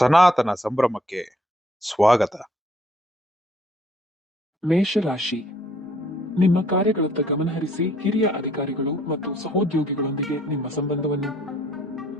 ಸನಾತನ ಸಂಭ್ರಮಕ್ಕೆ ಸ್ವಾಗತ. ಮೇಷರಾಶಿ, ನಿಮ್ಮ ಕಾರ್ಯಗಳತ್ತ ಗಮನಹರಿಸಿ ಹಿರಿಯ ಅಧಿಕಾರಿಗಳು ಮತ್ತು ಸಹೋದ್ಯೋಗಿಗಳೊಂದಿಗೆ ನಿಮ್ಮ ಸಂಬಂಧವನ್ನು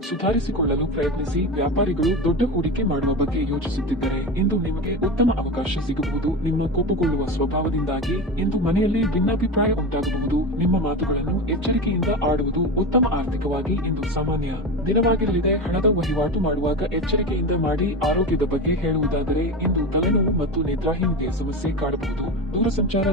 ಸುಧಾರಿಸಿಕೊಳ್ಳಲು ಪ್ರಯತ್ನಿಸಿ. ವ್ಯಾಪಾರಿಗಳು ದೊಡ್ಡ ಹೂಡಿಕೆ ಮಾಡುವ ಬಗ್ಗೆ ಯೋಚಿಸುತ್ತಿದ್ದರೆ ಇಂದು ನಿಮಗೆ ಉತ್ತಮ ಅವಕಾಶ ಸಿಗಬಹುದು. ನಿಮ್ಮ ಕೋಪಗೊಳ್ಳುವ ಸ್ವಭಾವದಿಂದಾಗಿ ಇಂದು ಮನೆಯಲ್ಲಿ ಭಿನ್ನಾಭಿಪ್ರಾಯ ಉಂಟಾಗಬಹುದು. ನಿಮ್ಮ ಮಾತುಗಳನ್ನು ಎಚ್ಚರಿಕೆಯಿಂದ ಆಡುವುದು ಉತ್ತಮ. ಆರ್ಥಿಕವಾಗಿ ಇಂದು ಸಾಮಾನ್ಯ ದಿನವಾಗಿರಲಿದೆ. ಹಣದ ವಹಿವಾಟು ಮಾಡುವಾಗ ಎಚ್ಚರಿಕೆಯಿಂದ ಮಾಡಿ. ಆರೋಗ್ಯದ ಬಗ್ಗೆ ಹೇಳುವುದಾದರೆ ಇಂದು ತಲೆನೋವು ಮತ್ತು ನಿದ್ರಾಹೀನತೆಯ ಸಮಸ್ಯೆ ಕಾಡಬಹುದು. ದೂರಸಂಚಾರ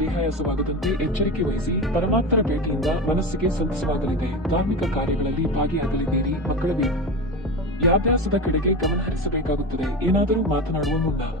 ದೇಹಾಯಾಸವಾಗದಂತೆ ಎಚ್ಚರಿಕೆ ವಹಿಸಿ. ಪರಮಾತ್ಮರ ಭೇಟಿಯಿಂದ ಮನಸ್ಸಿಗೆ ಸಂತಸವಾಗಲಿದೆ. ಧಾರ್ಮಿಕ ಕಾರ್ಯಗಳಲ್ಲಿ ಭಾಗಿಯಾಗಲಿದ್ದೀರಿ. ಮಕ್ಕಳ ವಿದ್ಯಾಭ್ಯಾಸದ ಕಡೆಗೆ ಗಮನ ಹರಿಸಬೇಕಾಗುತ್ತದೆ. ಏನಾದರೂ ಮಾತನಾಡುವ ಮುನ್ನ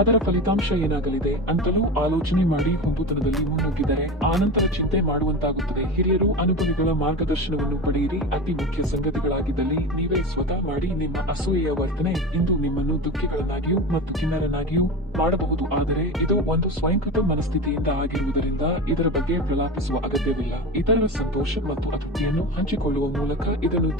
ಅದರ ಫಲಿತಾಂಶ ಏನಾಗಲಿದೆ ಅಂತಲೂ ಆಲೋಚನೆ ಮಾಡಿ ಹುಂಬುತನದಲ್ಲಿ ಮುನ್ನುಗ್ಗಿದರೆ ಆನಂತರ ಚಿಂತೆ ಮಾಡುವಂತಾಗುತ್ತದೆ. ಹಿರಿಯರು ಅನುಭವಿಗಳ ಮಾರ್ಗದರ್ಶನವನ್ನು ಪಡೆಯಿರಿ. ಅತಿ ಮುಖ್ಯ ಸಂಗತಿಗಳಾಗಿದ್ದಲ್ಲಿ ನೀವೇ ಸ್ವತಃ ಮಾಡಿ. ನಿಮ್ಮ ಅಸೂಯೆಯ ವರ್ತನೆ ಇಂದು ನಿಮ್ಮನ್ನು ದುಃಖಿಗಳನ್ನಾಗಿಯೂ ಮತ್ತು ಖಿನ್ನರನ್ನಾಗಿಯೂ ಮಾಡಬಹುದು. ಆದರೆ ಇದು ಒಂದು ಸ್ವಯಂಕೃತ ಮನಸ್ಥಿತಿಯಿಂದ ಆಗಿರುವುದರಿಂದ ಇದರ ಬಗ್ಗೆ ಪ್ರಲಾಪಿಸುವ ಅಗತ್ಯವಿಲ್ಲ. ಇತರರ ಸಂತೋಷ ಮತ್ತು ಅತೃಪ್ತಿಯನ್ನು ಹಂಚಿಕೊಳ್ಳುವ ಮೂಲಕ ಇದನ್ನು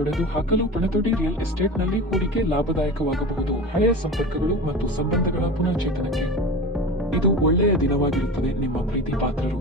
ತೊಡೆದು ಹಾಕಲು ಪಣತೊಡಿ. ರಿಯಲ್ ಎಸ್ಟೇಟ್ ನಲ್ಲಿ ಹೂಡಿಕೆ ಲಾಭದಾಯಕವಾಗಬಹುದು. ಹಳೆಯ ಸಂಪರ್ಕಗಳು ಮತ್ತು ಸಂಬಂಧಗಳ ಪುನಶ್ಚೇತನಕ್ಕೆ ಇದು ಒಳ್ಳೆಯ ದಿನವಾಗಿರುತ್ತದೆ. ನಿಮ್ಮ ಪ್ರೀತಿ ಪಾತ್ರರು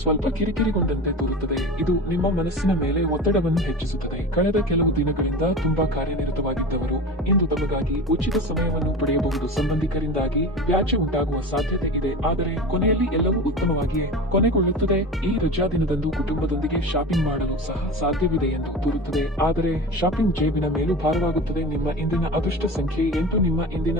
ಸ್ವಲ್ಪ ಕಿರಿಕಿರಿಗೊಂಡಂತೆ ತೋರುತ್ತದೆ. ಇದು ನಿಮ್ಮ ಮನಸ್ಸಿನ ಮೇಲೆ ಒತ್ತಡವನ್ನು ಹೆಚ್ಚಿಸುತ್ತದೆ. ಕಳೆದ ಕೆಲವು ದಿನಗಳಿಂದ ತುಂಬಾ ಕಾರ್ಯನಿರತವಾಗಿದ್ದವರು ಇಂದು ತಮಗಾಗಿ ಉಚಿತ ಸಮಯವನ್ನು ಪಡೆಯಬಹುದು. ಸಂಬಂಧಿಕರಿಂದಾಗಿ ವ್ಯಾಜ್ಯ ಉಂಟಾಗುವ ಸಾಧ್ಯತೆ ಇದೆ, ಆದರೆ ಕೊನೆಯಲ್ಲಿ ಎಲ್ಲವೂ ಉತ್ತಮವಾಗಿಯೇ ಕೊನೆಗೊಳ್ಳುತ್ತದೆ. ಈ ರಜಾ ದಿನದಂದು ಕುಟುಂಬದೊಂದಿಗೆ ಶಾಪಿಂಗ್ ಮಾಡಲು ಸಹ ಸಾಧ್ಯವಿದೆ ಎಂದು ತೋರುತ್ತದೆ, ಆದರೆ ಶಾಪಿಂಗ್ ಜೇಬಿನ ಮೇಲೂ ಭಾರವಾಗುತ್ತದೆ. ನಿಮ್ಮ ಇಂದಿನ ಅದೃಷ್ಟ ಸಂಖ್ಯೆ 8. ನಿಮ್ಮ ಇಂದಿನ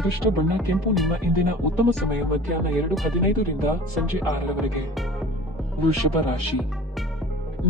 ಅದೃಷ್ಟ ಬಣ್ಣ ಕೆಂಪು. ನಿಮ್ಮ ಇಂದಿನ ಉತ್ತಮ ಸಮಯ ಮಧ್ಯಾಹ್ನ 2:15 ರಿಂದ ಸಂಜೆ 6ರವರೆಗೆ. ವೃಷಭ ರಾಶಿ,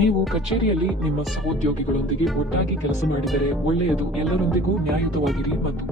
ನೀವು ಕಚೇರಿಯಲ್ಲಿ ನಿಮ್ಮ ಸಹೋದ್ಯೋಗಿಗಳೊಂದಿಗೆ ಒಟ್ಟಾಗಿ ಕೆಲಸ ಮಾಡಿದರೆ ಒಳ್ಳೆಯದು. ಎಲ್ಲರೊಂದಿಗೂ ನ್ಯಾಯಯುತವಾಗಿರಿ ಮತ್ತು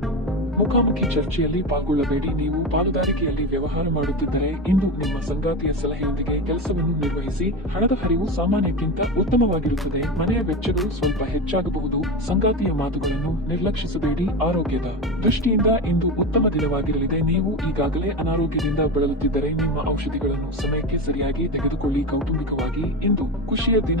ಮುಖಾಮುಖಿ ಚರ್ಚೆಯಲ್ಲಿ ಪಾಲ್ಗೊಳ್ಳಬೇಡಿ. ನೀವು ಪಾಲುದಾರಿಕೆಯಲ್ಲಿ ವ್ಯವಹಾರ ಮಾಡುತ್ತಿದ್ದರೆ ಇಂದು ನಿಮ್ಮ ಸಂಗಾತಿಯ ಸಲಹೆಯೊಂದಿಗೆ ಕೆಲಸವನ್ನು ನಿರ್ವಹಿಸಿ. ಹಣದ ಹರಿವು ಸಾಮಾನ್ಯಕ್ಕಿಂತ ಉತ್ತಮವಾಗಿರುತ್ತದೆ. ಮನೆಯ ವೆಚ್ಚಗಳು ಸ್ವಲ್ಪ ಹೆಚ್ಚಾಗಬಹುದು. ಸಂಗಾತಿಯ ಮಾತುಗಳನ್ನು ನಿರ್ಲಕ್ಷಿಸಬೇಡಿ. ಆರೋಗ್ಯದ ದೃಷ್ಟಿಯಿಂದ ಇಂದು ಉತ್ತಮ ದಿನವಾಗಿರಲಿದೆ. ನೀವು ಈಗಾಗಲೇ ಅನಾರೋಗ್ಯದಿಂದ ಬಳಲುತ್ತಿದ್ದರೆ ನಿಮ್ಮ ಔಷಧಿಗಳನ್ನು ಸಮಯಕ್ಕೆ ಸರಿಯಾಗಿ ತೆಗೆದುಕೊಳ್ಳಿ. ಕೌಟುಂಬಿಕವಾಗಿ ಇಂದು ಖುಷಿಯ ದಿನ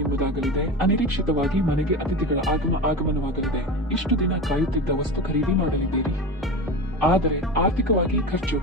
ನಿಮ್ಮದಾಗಲಿದೆ. ಅನಿರೀಕ್ಷಿತವಾಗಿ ಮನೆಗೆ ಅತಿಥಿಗಳ ಆಗಮನವಾಗಲಿದೆ. ಇಷ್ಟು ದಿನ ಕಾಯುತ್ತಿದ್ದ ವಸ್ತು ಖರೀದಿ ಮಾಡಲಿದ್ದೀರಿ, ಆದರೆ ಆರ್ಥಿಕವಾಗಿ ಖರ್ಚು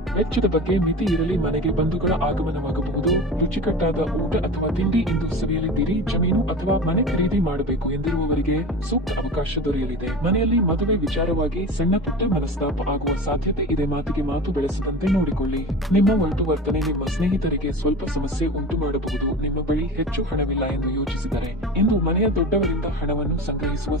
ವೆಚ್ಚದ ಬಗ್ಗೆ ಮಿತಿ ಇರಲಿ. ಮನೆಗೆ ಬಂಧುಗಳ ಆಗಮನವಾಗಬಹುದು. ರುಚಿಕಟ್ಟಾದ ಊಟ ಅಥವಾ ತಿಂಡಿ ಇಂದು ಸವಿಯಲಿದ್ದೀರಿ. ಜಮೀನು ಅಥವಾ ಮನೆ ಖರೀದಿ ಮಾಡಬೇಕು ಎಂದಿರುವವರಿಗೆ ಸೂಕ್ತ ಅವಕಾಶ ದೊರೆಯಲಿದೆ. ಮನೆಯಲ್ಲಿ ಮದುವೆ ವಿಚಾರವಾಗಿ ಸಣ್ಣ ಪುಟ್ಟ ಮನಸ್ತಾಪ ಆಗುವ ಸಾಧ್ಯತೆ ಇದೆ. ಮಾತಿಗೆ ಮಾತು ಬೆಳೆಸದಂತೆ ನೋಡಿಕೊಳ್ಳಿ. ನಿಮ್ಮ ಒರಟು ವರ್ತನೆ ನಿಮ್ಮ ಸ್ನೇಹಿತರಿಗೆ ಸ್ವಲ್ಪ ಸಮಸ್ಯೆ ಉಂಟು ಮಾಡಬಹುದು. ನಿಮ್ಮ ಬಳಿ ಹೆಚ್ಚು ಹಣವಿಲ್ಲ ಎಂದು ಯೋಚಿಸಿದರೆ ಇಂದು ಮನೆಯ ದೊಡ್ಡವರಿಂದ ಹಣವನ್ನು ಸಂಗ್ರಹಿಸುವ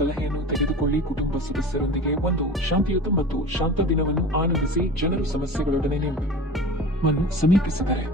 ಸಲಹೆಯನ್ನು ತೆಗೆದುಕೊಳ್ಳಿ. ಕುಟುಂಬ ಸದಸ್ಯರೊಂದಿಗೆ ಒಂದು ಶಾಂತಿಯುತ ಮತ್ತು ಶಾಂತ ದಿನವನ್ನು ಆನಂದಿಸಿ. ಜನರು ಸಮಸ್ಯೆಗಳೊಡನೆ ನಿಮ್ಮನ್ನು ಸಮೀಪಿಸಿದರೆ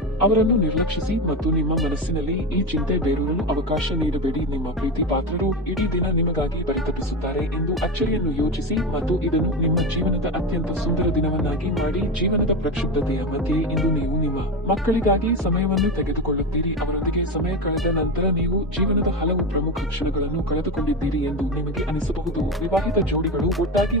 ಅವರನ್ನು ನಿರ್ಲಕ್ಷಿಸಿ ಮತ್ತು ನಿಮ್ಮ ಮನಸ್ಸಿನಲ್ಲಿ ಈ ಚಿಂತೆ ಬೇರೂರಲು ಅವಕಾಶ ನೀಡಬೇಡಿ. ನಿಮ್ಮ ಪ್ರೀತಿ ಪಾತ್ರರು ಇಡೀ ದಿನ ನಿಮಗಾಗಿ ಪರಿತಪಿಸುತ್ತಾರೆ. ಇಂದು ಅಚ್ಚರಿಯನ್ನು ಯೋಚಿಸಿ ಮತ್ತು ಇದನ್ನು ನಿಮ್ಮ ಜೀವನದ ಅತ್ಯಂತ ಸುಂದರ ದಿನವನ್ನಾಗಿ ಮಾಡಿ. ಜೀವನದ ಪ್ರಕ್ಷುಬ್ಧತೆಯ ಮಧ್ಯೆ ಇಂದು ನೀವು ನಿಮ್ಮ ಮಕ್ಕಳಿಗಾಗಿ ಸಮಯವನ್ನು ತೆಗೆದುಕೊಳ್ಳುತ್ತೀರಿ. ಅವರೊಂದಿಗೆ ಸಮಯ ಕಳೆದ ನಂತರ ನೀವು ಜೀವನದ ಹಲವು ಪ್ರಮುಖ ಕ್ಷಣಗಳನ್ನು ಕಳೆದುಕೊಂಡಿದ್ದೀರಿ ಎಂದು ನಿಮಗೆ ಅನಿಸಬಹುದು. ವಿವಾಹಿತ ಜೋಡಿಗಳು ಒಟ್ಟಾಗಿ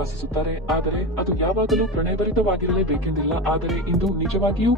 ವಾಸಿಸುತ್ತಾರೆ, ಆದರೆ ಅದು ಯಾವಾಗಲೂ ಪ್ರಣಯಭರಿತವಾಗಿರಲೇಬೇಕೆಂದಿಲ್ಲ. ಆದರೆ ಇಂದು ನಿಜವಾಗಿಯೂ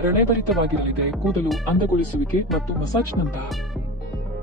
ಪ್ರಣಯಭರಿತವಾಗಿರಲಿದೆ. ಕೂದಲು ಅಂದಗೊಳಿಸುವಿಕೆ ಮತ್ತು ಮಸಾಜ್ನಂತಹ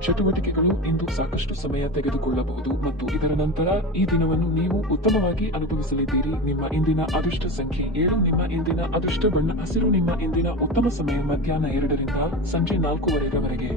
ಚಟುವಟಿಕೆಗಳು ಇಂದು ಸಾಕಷ್ಟು ಸಮಯ ತೆಗೆದುಕೊಳ್ಳಬಹುದು ಮತ್ತು ಇದರ ನಂತರ ಈ ದಿನವನ್ನು ನೀವು ಉತ್ತಮವಾಗಿ ಅನುಭವಿಸಲಿದ್ದೀರಿ. ನಿಮ್ಮ ಇಂದಿನ ಅದೃಷ್ಟ ಸಂಖ್ಯೆ 7. ನಿಮ್ಮ ಇಂದಿನ ಅದೃಷ್ಟ ಬಣ್ಣ ಹಸಿರು. ನಿಮ್ಮ ಇಂದಿನ ಉತ್ತಮ ಸಮಯ ಮಧ್ಯಾಹ್ನ 2 ರಿಂದ ಸಂಜೆ 4ರವರೆಗೆ.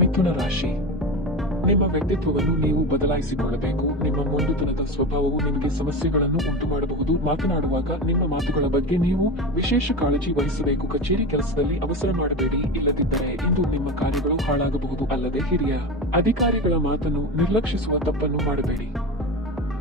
ಮಿಥುನ ರಾಶಿ, ನಿಮ್ಮ ವ್ಯಕ್ತಿತ್ವವನ್ನು ನೀವು ಬದಲಾಯಿಸಿಕೊಳ್ಳಬೇಕು. ನಿಮ್ಮ ಮೊಂಡುತನದ ಸ್ವಭಾವವು ನಿಮಗೆ ಸಮಸ್ಯೆಗಳನ್ನು ಉಂಟು ಮಾಡಬಹುದು. ಮಾತನಾಡುವಾಗ ನಿಮ್ಮ ಮಾತುಗಳ ಬಗ್ಗೆ ನೀವು ವಿಶೇಷ ಕಾಳಜಿ ವಹಿಸಬೇಕು. ಕಚೇರಿ ಕೆಲಸದಲ್ಲಿ ಅವಸರ ಮಾಡಬೇಡಿ, ಇಲ್ಲದಿದ್ದರೆ ಇಂದು ನಿಮ್ಮ ಕಾರ್ಯಗಳು ಹಾಳಾಗಬಹುದು. ಅಲ್ಲದೆ ಹಿರಿಯ ಅಧಿಕಾರಿಗಳ ಮಾತನ್ನು ನಿರ್ಲಕ್ಷಿಸುವ ತಪ್ಪನ್ನು ಮಾಡಬೇಡಿ.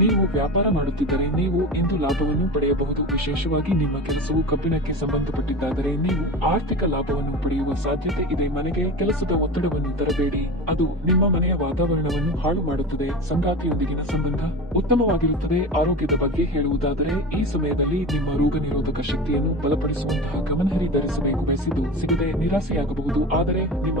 ನೀವು ವ್ಯಾಪಾರ ಮಾಡುತ್ತಿದ್ದರೆ ನೀವು ಇಂದು ಲಾಭವನ್ನು ಪಡೆಯಬಹುದು. ವಿಶೇಷವಾಗಿ ನಿಮ್ಮ ಕೆಲಸವು ಕಬ್ಬಿಣಕ್ಕೆ ಸಂಬಂಧಪಟ್ಟಿದ್ದಾದರೆ ನೀವು ಆರ್ಥಿಕ ಲಾಭವನ್ನು ಪಡೆಯುವ ಸಾಧ್ಯತೆ ಇದೆ. ಮನೆಗೆ ಕೆಲಸದ ಒತ್ತಡವನ್ನು ತರಬೇಡಿ, ಅದು ನಿಮ್ಮ ಮನೆಯ ವಾತಾವರಣವನ್ನು ಹಾಳು ಮಾಡುತ್ತದೆ. ಸಂಗಾತಿಯೊಂದಿಗಿನ ಸಂಬಂಧ ಉತ್ತಮವಾಗಿರುತ್ತದೆ. ಆರೋಗ್ಯದ ಬಗ್ಗೆ ಹೇಳುವುದಾದರೆ ಈ ಸಮಯದಲ್ಲಿ ನಿಮ್ಮ ರೋಗ ನಿರೋಧಕ ಶಕ್ತಿಯನ್ನು ಬಲಪಡಿಸುವಂತಹ ಗಮನಹರಿ ಧರಿಸಬೇಕು. ಬಯಸಿದ್ದು ಸಿಗದೆ ನಿರಾಸೆಯಾಗಬಹುದು, ಆದರೆ ನಿಮ್ಮ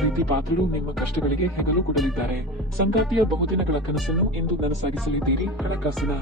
ಪ್ರೀತಿ ಪಾತ್ರರು ನಿಮ್ಮ ಕಷ್ಟಗಳಿಗೆ ಹೆಗಲು ಕೊಡಲಿದ್ದಾರೆ. ಸಂಗಾತಿಯ ಬಹುದಿನಗಳ ಕನಸನ್ನು ಇಂದು ನನಸಾಗಿಸಲಿದ್ದೀರಿ. ಹಣಕಾಸಿನ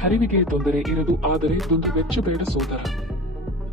ಹರಿವಿಗೆ ತೊಂದರೆ ಇರದು, ಆದರೆ ವೆಚ್ಚ ಬೇಡ ಸೋದರ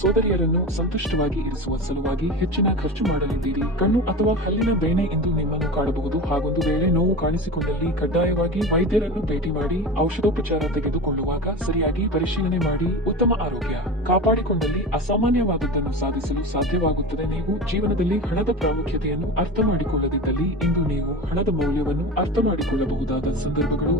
ಸೋದರಿಯರನ್ನು ಸಂತುಷ್ಟವಾಗಿ ಇರಿಸುವ ಸಲುವಾಗಿ ಹೆಚ್ಚಿನ ಖರ್ಚು ಮಾಡಲಿದ್ದೀರಿ. ಕಣ್ಣು ಅಥವಾ ಹಲ್ಲಿನ ಬೇನೆ ಇಂದು ನಿಮ್ಮನ್ನು ಕಾಡಬಹುದು. ಹಾಗೊಂದು ವೇಳೆ ನೋವು ಕಾಣಿಸಿಕೊಂಡಲ್ಲಿ ಕಡ್ಡಾಯವಾಗಿ ವೈದ್ಯರನ್ನು ಭೇಟಿ ಮಾಡಿ ಔಷಧೋಪಚಾರ ತೆಗೆದುಕೊಳ್ಳುವಾಗ ಸರಿಯಾಗಿ ಪರಿಶೀಲನೆ ಮಾಡಿ ಉತ್ತಮ ಆರೋಗ್ಯ ಕಾಪಾಡಿಕೊಂಡಲ್ಲಿ ಅಸಾಮಾನ್ಯವಾದದ್ದನ್ನು ಸಾಧಿಸಲು ಸಾಧ್ಯವಾಗುತ್ತದೆ. ನೀವು ಜೀವನದಲ್ಲಿ ಹಣದ ಪ್ರಾಮುಖ್ಯತೆಯನ್ನು ಅರ್ಥ ಮಾಡಿಕೊಳ್ಳದಿದ್ದಲ್ಲಿ ಇಂದು ನೀವು ಹಣದ ಮೌಲ್ಯವನ್ನು ಅರ್ಥ ಮಾಡಿಕೊಳ್ಳಬಹುದಾದ ಸಂದರ್ಭಗಳು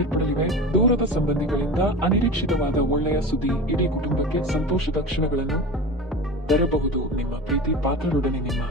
ಏರ್ಪಡಲಿವೆ. ದೂರದ ಸಂಬಂಧಿಗಳಿಂದ ಅನಿರೀಕ್ಷಿತವಾದ ಒಳ್ಳೆಯ ಸುದ್ದಿ ಇಡೀ ಕುಟುಂಬಕ್ಕೆ ಸಂತೋಷದ ಕ್ಷಣಗಳನ್ನು ತರಬಹುದು. ನಿಮ್ಮ ಪ್ರೀತಿ ಪಾತ್ರರೊಡನೆ ನಿಮ್ಮ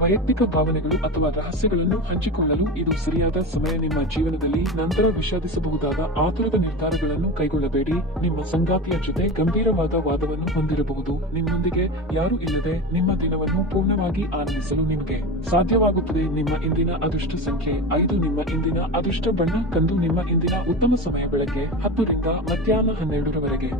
ವೈಯಕ್ತಿಕ ಭಾವನೆಗಳು ಅಥವಾ ರಹಸ್ಯಗಳನ್ನು ಹಂಚಿಕೊಳ್ಳಲು ಇದು ಸರಿಯಾದ ಸಮಯ. ನಿಮ್ಮ ಜೀವನದಲ್ಲಿ ನಂತರ ವಿಷಾದಿಸಬಹುದಾದ ಆತುರದ ನಿರ್ಧಾರಗಳನ್ನು ಕೈಗೊಳ್ಳಬೇಡಿ. ನಿಮ್ಮ ಸಂಗಾತಿಯ ಜೊತೆ ಗಂಭೀರವಾದ ವಾದವನ್ನು ಹೊಂದಿರಬಹುದು. ನಿಮ್ಮೊಂದಿಗೆ ಯಾರೂ ಇಲ್ಲದೆ ನಿಮ್ಮ ದಿನವನ್ನು ಪೂರ್ಣವಾಗಿ ಆನಂದಿಸಲು ನಿಮಗೆ ಸಾಧ್ಯವಾಗುತ್ತದೆ. ನಿಮ್ಮ ಇಂದಿನ ಅದೃಷ್ಟ ಸಂಖ್ಯೆ 5. ನಿಮ್ಮ ಇಂದಿನ ಅದೃಷ್ಟ ಬಣ್ಣ ಕಂದು. ನಿಮ್ಮ ಇಂದಿನ ಉತ್ತಮ ಸಮಯ ಬೆಳಗ್ಗೆ 10 ರಿಂದ ಮಧ್ಯಾಹ್ನ 12ರವರೆಗೆ.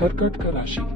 ಕರ್ಕಾಟಕ ರಾಶಿ.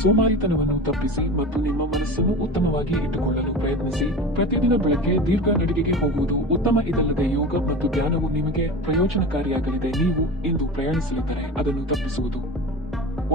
ಸೋಮಾರಿತನವನ್ನು ತಪ್ಪಿಸಿ ಮತ್ತು ನಿಮ್ಮ ಮನಸ್ಸನ್ನು ಉತ್ತಮವಾಗಿ ಇಟ್ಟುಕೊಳ್ಳಲು ಪ್ರಯತ್ನಿಸಿ. ಪ್ರತಿದಿನ ಬೆಳಗ್ಗೆ ದೀರ್ಘ ನಡಿಗೆಗೆ ಹೋಗುವುದು ಉತ್ತಮ. ಇದಲ್ಲದೆ ಯೋಗ ಮತ್ತು ಧ್ಯಾನವು ನಿಮಗೆ ಪ್ರಯೋಜನಕಾರಿಯಾಗಲಿದೆ. ನೀವು ಇಂದು ಪ್ರಯಾಣಿಸಲಿದ್ದರೆ ಅದನ್ನು ತಪ್ಪಿಸುವುದು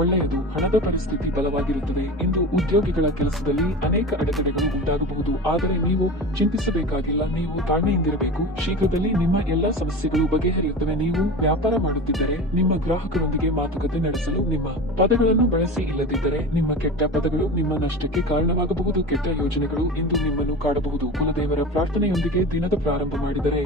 ಒಳ್ಳೆಯದು. ಹಣದ ಪರಿಸ್ಥಿತಿ ಬಲವಾಗಿರುತ್ತದೆ. ಇಂದು ಉದ್ಯೋಗಿಗಳ ಕೆಲಸದಲ್ಲಿ ಅನೇಕ ಅಡೆತಡೆಗಳು ಉಂಟಾಗಬಹುದು, ಆದರೆ ನೀವು ಚಿಂತಿಸಬೇಕಾಗಿಲ್ಲ. ನೀವು ತಾಳ್ಮೆಯಿಂದಿರಬೇಕು. ಶೀಘ್ರದಲ್ಲಿ ನಿಮ್ಮ ಎಲ್ಲಾ ಸಮಸ್ಯೆಗಳು ಬಗೆಹರಿಯುತ್ತವೆ. ನೀವು ವ್ಯಾಪಾರ ಮಾಡುತ್ತಿದ್ದರೆ ನಿಮ್ಮ ಗ್ರಾಹಕರೊಂದಿಗೆ ಮಾತುಕತೆ ನಡೆಸಲು ನಿಮ್ಮ ಪದಗಳನ್ನು ಬಳಸಿ. ಇಲ್ಲದಿದ್ದರೆ ನಿಮ್ಮ ಕೆಟ್ಟ ಪದಗಳು ನಿಮ್ಮ ನಷ್ಟಕ್ಕೆ ಕಾರಣವಾಗಬಹುದು. ಕೆಟ್ಟ ಯೋಜನೆಗಳು ಇಂದು ನಿಮ್ಮನ್ನು ಕಾಡಬಹುದು. ಕುಲದೇವರ ಪ್ರಾರ್ಥನೆಯೊಂದಿಗೆ ದಿನದ ಪ್ರಾರಂಭ ಮಾಡಿದರೆ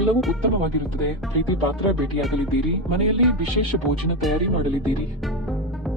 ಎಲ್ಲವೂ ಉತ್ತಮವಾಗಿರುತ್ತದೆ. ಪ್ರೀತಿ ಪಾತ್ರ ಭೇಟಿಯಾಗಲಿದ್ದೀರಿ. ಮನೆಯಲ್ಲಿ ವಿಶೇಷ ಭೋಜನ ತಯಾರಿ ಮಾಡಲಿದ್ದೀರಿ.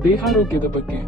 ದೇಹಾರೋಗ್ಯದ ಬಗ್ಗೆ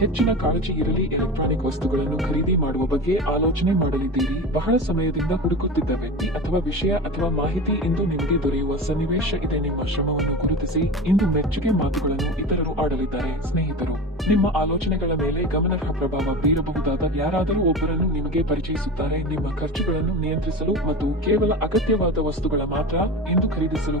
ಹೆಚ್ಚಿನ ಕಾಳಜಿ ಇರಲಿ. ಎಲೆಕ್ಟ್ರಾನಿಕ್ ವಸ್ತುಗಳನ್ನು ಖರೀದಿ ಮಾಡುವ ಬಗ್ಗೆ ಆಲೋಚನೆ ಮಾಡಲಿದ್ದೀರಿ. ಬಹಳ ಸಮಯದಿಂದ ಹುಡುಕುತ್ತಿದ್ದ ವ್ಯಕ್ತಿ ಅಥವಾ ವಿಷಯ ಅಥವಾ ಮಾಹಿತಿ ಇಂದು ನಿಮಗೆ ದೊರೆಯುವ ಸನ್ನಿವೇಶ ಇದೆ. ನಿಮ್ಮ ಶ್ರಮವನ್ನು ಗುರುತಿಸಿ ಇಂದು ಮೆಚ್ಚುಗೆ ಮಾತುಗಳನ್ನು ಇತರರು ಆಡಲಿದ್ದಾರೆ. ಸ್ನೇಹಿತರು ನಿಮ್ಮ ಆಲೋಚನೆಗಳ ಮೇಲೆ ಗಮನಾರ್ಹ ಪ್ರಭಾವ ಬೀರಬಹುದಾದ ಯಾರಾದರೂ ಒಬ್ಬರನ್ನು ನಿಮಗೆ ಪರಿಚಯಿಸುತ್ತಾರೆ. ನಿಮ್ಮ ಖರ್ಚುಗಳನ್ನು ನಿಯಂತ್ರಿಸಲು ಮತ್ತು ಕೇವಲ ಅಗತ್ಯವಾದ ವಸ್ತುಗಳ ಮಾತ್ರ ಇಂದು ಖರೀದಿಸಲು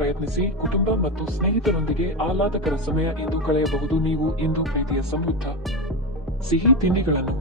ಪ್ರಯತ್ನಿಸಿ. ಕುಟುಂಬ ಮತ್ತು ಸ್ನೇಹಿತರೊಂದಿಗೆ ಆಹ್ಲಾದಕರ ಸಮಯ ಇಂದು ಕಳೆಯಬಹುದು. ನೀವು ಇಂದು ಪ್ರೀತಿಯ ಸಮೃದ್ಧ ಸಿಹಿ ತಿಂಡಿಗಳನ್ನು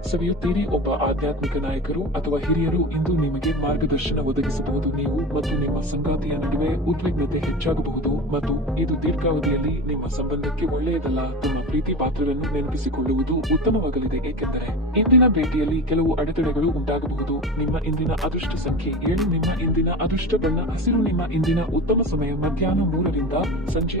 ಸವಿಯುತ್ತೀರಿ. ಒಬ್ಬ ಆಧ್ಯಾತ್ಮಿಕ ನಾಯಕರು ಅಥವಾ ಹಿರಿಯರು ಇಂದು ನಿಮಗೆ ಮಾರ್ಗದರ್ಶನ ಒದಗಿಸಬಹುದು. ನೀವು ಮತ್ತು ನಿಮ್ಮ ಸಂಗಾತಿಯ ನಡುವೆ ಉದ್ವಿಗ್ನತೆ ಹೆಚ್ಚಾಗಬಹುದು ಮತ್ತು ಇದು ದೀರ್ಘಾವಧಿಯಲ್ಲಿ ನಿಮ್ಮ ಸಂಬಂಧಕ್ಕೆ ಒಳ್ಳೆಯದಲ್ಲ. ತಮ್ಮ ಪ್ರೀತಿ ಪಾತ್ರರನ್ನು ನೆನಪಿಸಿಕೊಳ್ಳುವುದು ಉತ್ತಮವಾಗಲಿದೆ, ಏಕೆಂದರೆ ಇಂದಿನ ಭೇಟಿಯಲ್ಲಿ ಕೆಲವು ಅಡೆತಡೆಗಳು ಉಂಟಾಗಬಹುದು. ನಿಮ್ಮ ಇಂದಿನ ಅದೃಷ್ಟ ಸಂಖ್ಯೆ 7. ನಿಮ್ಮ ಇಂದಿನ ಅದೃಷ್ಟ ಬಣ್ಣ ಹಸಿರು. ನಿಮ್ಮ ಇಂದಿನ ಉತ್ತಮ ಸಮಯ ಮಧ್ಯಾಹ್ನ 3 ರಿಂದ ಸಂಜೆ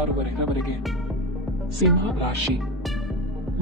6ರವರೆಗೆ. ಸಿಂಹ ರಾಶಿ.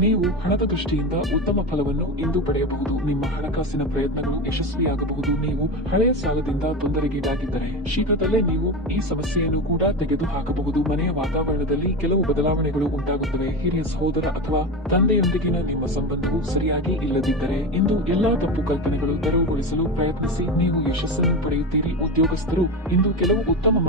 ನೀವು ಹಣದ ದೃಷ್ಟಿಯಿಂದ ಉತ್ತಮ ಫಲವನ್ನು ಇಂದು ಪಡೆಯಬಹುದು. ನಿಮ್ಮ ಹಣಕಾಸಿನ ಪ್ರಯತ್ನಗಳು ಯಶಸ್ವಿಯಾಗಬಹುದು. ನೀವು ಹಳೆಯ ಸಾಲದಿಂದ ತೊಂದರೆಗೀಡಾಗಿದ್ದರೆ ಶೀಘ್ರದಲ್ಲೇ ನೀವು ಈ ಸಮಸ್ಯೆಯನ್ನು ಕೂಡ ತೆಗೆದು ಹಾಕಬಹುದು. ಮನೆಯ ವಾತಾವರಣದಲ್ಲಿ ಕೆಲವು ಬದಲಾವಣೆಗಳು ಉಂಟಾಗುತ್ತವೆ. ಹಿರಿಯ ಸಹೋದರ ಅಥವಾ ತಂದೆಯೊಂದಿಗಿನ ನಿಮ್ಮ ಸಂಬಂಧವು ಸರಿಯಾಗಿ ಇಲ್ಲದಿದ್ದರೆ ಇಂದು ಎಲ್ಲಾ ತಪ್ಪು ಕಲ್ಪನೆಗಳು ತೆರವುಗೊಳಿಸಲು ಪ್ರಯತ್ನಿಸಿ. ನೀವು ಯಶಸ್ಸನ್ನು ಪಡೆಯುತ್ತೀರಿ. ಉದ್ಯೋಗಸ್ಥರು ಇಂದು ಕೆಲವು ಉತ್ತಮ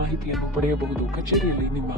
ಮಾಹಿತಿಯನ್ನು ಪಡೆಯಬಹುದು. ಕಚೇರಿಯಲ್ಲಿ ನಿಮ್ಮ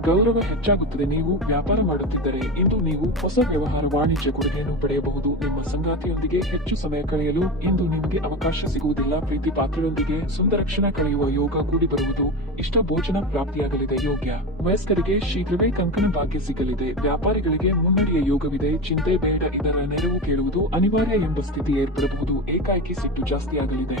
ಗೌರವ ಹೆಚ್ಚಾಗುತ್ತದೆ. ನೀವು ವ್ಯಾಪಾರ ಮಾಡುತ್ತಿದ್ದರೆ ಇಂದು ನೀವು ಹೊಸ ವ್ಯವಹಾರ ವಾಣಿಜ್ಯ ಕೊಡುಗೆಯನ್ನು ಪಡೆಯಬಹುದು. ನಿಮ್ಮ ಸಂಗಾತಿಯೊಂದಿಗೆ ಹೆಚ್ಚು ಸಮಯ ಕಳೆಯಲು ಇಂದು ನಿಮಗೆ ಅವಕಾಶ ಸಿಗುವುದಿಲ್ಲ. ಪ್ರೀತಿ ಪಾತ್ರರೊಂದಿಗೆ ಸುಂದರ ಕ್ಷಣ ಕಳೆಯುವ ಯೋಗ ಕೂಡಿ ಬರುವುದು. ಇಷ್ಟ ಭೋಜನ ಪ್ರಾಪ್ತಿಯಾಗಲಿದೆ. ಯೋಗ್ಯ ವಯಸ್ಕರಿಗೆ ಶೀಘ್ರವೇ ಕಂಕಣ ಭಾಗ್ಯ ಸಿಗಲಿದೆ. ವ್ಯಾಪಾರಿಗಳಿಗೆ ಮುನ್ನಡೆಯ ಯೋಗವಿದೆ. ಚಿಂತೆ ಬೇಡ. ಇದರ ನೆರವು ಕೇಳುವುದು ಅನಿವಾರ್ಯ ಎಂಬ ಸ್ಥಿತಿ ಏರ್ಪಡಬಹುದು. ಏಕಾಏಕಿ ಸಿಟ್ಟು ಜಾಸ್ತಿಯಾಗಲಿದೆ.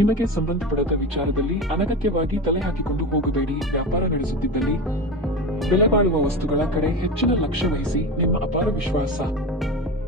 ನಿಮಗೆ ಸಂಬಂಧಪಡದ ವಿಚಾರದಲ್ಲಿ ಅನಗತ್ಯವಾಗಿ ತಲೆ ಹಾಕಿಕೊಂಡು ಹೋಗಬೇಡಿ. ವ್ಯಾಪಾರ ನಡೆಸುತ್ತಿದ್ದಲ್ಲಿ ಬೆಲೆ ಬಾಳುವ ವಸ್ತುಗಳ ಕಡೆ ಹೆಚ್ಚಿನ ಲಕ್ಷ್ಯ ವಹಿಸಿ. ನಿಮ್ಮ ಅಪಾರ ವಿಶ್ವಾಸ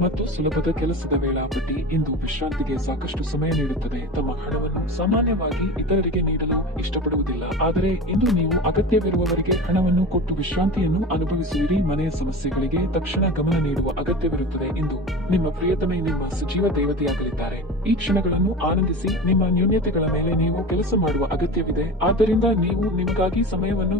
ಮತ್ತು ಸುಲಭದ ಕೆಲಸದ ವೇಳಾಪಟ್ಟಿ ಇಂದು ವಿಶ್ರಾಂತಿಗೆ ಸಾಕಷ್ಟು ಸಮಯ ನೀಡುತ್ತದೆ. ತಮ್ಮ ಹಣವನ್ನು ಸಾಮಾನ್ಯವಾಗಿ ಇತರರಿಗೆ ನೀಡಲು ಇಷ್ಟಪಡುವುದಿಲ್ಲ, ಆದರೆ ಇಂದು ನೀವು ಅಗತ್ಯವಿರುವವರಿಗೆ ಹಣವನ್ನು ಕೊಟ್ಟು ವಿಶ್ರಾಂತಿಯನ್ನು ಅನುಭವಿಸುವಿರಿ. ಮನೆಯ ಸಮಸ್ಯೆಗಳಿಗೆ ತಕ್ಷಣ ಗಮನ ನೀಡುವ ಅಗತ್ಯವಿರುತ್ತದೆ. ಇಂದು ನಿಮ್ಮ ಪ್ರಿಯತಮೆ ನಿಮ್ಮ ಸಜೀವ ದೇವತೆಯಾಗಲಿದ್ದಾರೆ. ಈ ಕ್ಷಣಗಳನ್ನು ಆನಂದಿಸಿ. ನಿಮ್ಮ ನ್ಯೂನ್ಯತೆಗಳ ಮೇಲೆ ನೀವು ಕೆಲಸ ಮಾಡುವ ಅಗತ್ಯವಿದೆ, ಆದ್ದರಿಂದ ನೀವು ನಿಮಗಾಗಿ ಸಮಯವನ್ನು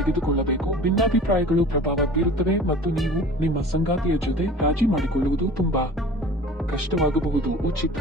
ತೆಗೆದುಕೊಳ್ಳಬೇಕು. ಭಿನ್ನಾಭಿಪ್ರಾಯಗಳು ಪ್ರಭಾವ ಬೀರುತ್ತವೆ ಮತ್ತು ನೀವು ನಿಮ್ಮ ಸಂಗಾತಿಯ ಜೊತೆ ರಾಜಿ ಮಾಡಿಕೊಳ್ಳುವುದು ತುಂಬಾ ಕಷ್ಟವಾಗಬಹುದು. ಉಚಿತ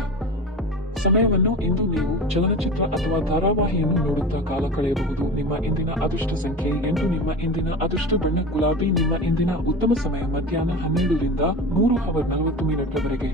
ಸಮಯವನ್ನು ಇಂದು ನೀವು ಚಲನಚಿತ್ರ ಅಥವಾ ಧಾರಾವಾಹಿಯನ್ನು ನೋಡುತ್ತಾ ಕಾಲ ಕಳೆಯಬಹುದು. ನಿಮ್ಮ ಇಂದಿನ ಅದೃಷ್ಟ ಸಂಖ್ಯೆ 8. ನಿಮ್ಮ ಇಂದಿನ ಅದೃಷ್ಟ ಬಣ್ಣ ಗುಲಾಬಿ. ನಿಮ್ಮ ಇಂದಿನ ಉತ್ತಮ ಸಮಯ ಮಧ್ಯಾಹ್ನ 12 ರಿಂದ 3:40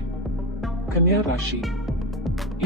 ಕನ್ಯಾ ರಾಶಿ.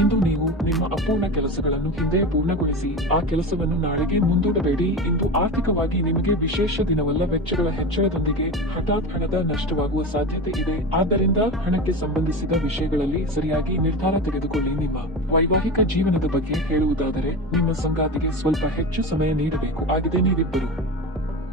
ಇಂದು ನೀವು ನಿಮ್ಮ ಅಪೂರ್ಣ ಕೆಲಸಗಳನ್ನು ಹಿಂದೆ ಪೂರ್ಣಗೊಳಿಸಿ. ಆ ಕೆಲಸವನ್ನು ನಾಳೆಗೆ ಮುಂದೂಡಬೇಡಿ. ಇಂದು ಆರ್ಥಿಕವಾಗಿ ನಿಮಗೆ ವಿಶೇಷ ದಿನವಲ್ಲ. ವೆಚ್ಚಗಳ ಹೆಚ್ಚಳದೊಂದಿಗೆ ಹಠಾತ್ ಹಣದ ನಷ್ಟವಾಗುವ ಸಾಧ್ಯತೆ ಇದೆ, ಆದ್ದರಿಂದ ಹಣಕ್ಕೆ ಸಂಬಂಧಿಸಿದ ವಿಷಯಗಳಲ್ಲಿ ಸರಿಯಾಗಿ ನಿರ್ಧಾರ ತೆಗೆದುಕೊಳ್ಳಿ. ನಿಮ್ಮ ವೈವಾಹಿಕ ಜೀವನದ ಬಗ್ಗೆ ಹೇಳುವುದಾದರೆ ನಿಮ್ಮ ಸಂಗಾತಿಗೆ ಸ್ವಲ್ಪ ಹೆಚ್ಚು ಸಮಯ ನೀಡಬೇಕು ಆಗಿದೆ. ನೀವಿಬ್ಬರು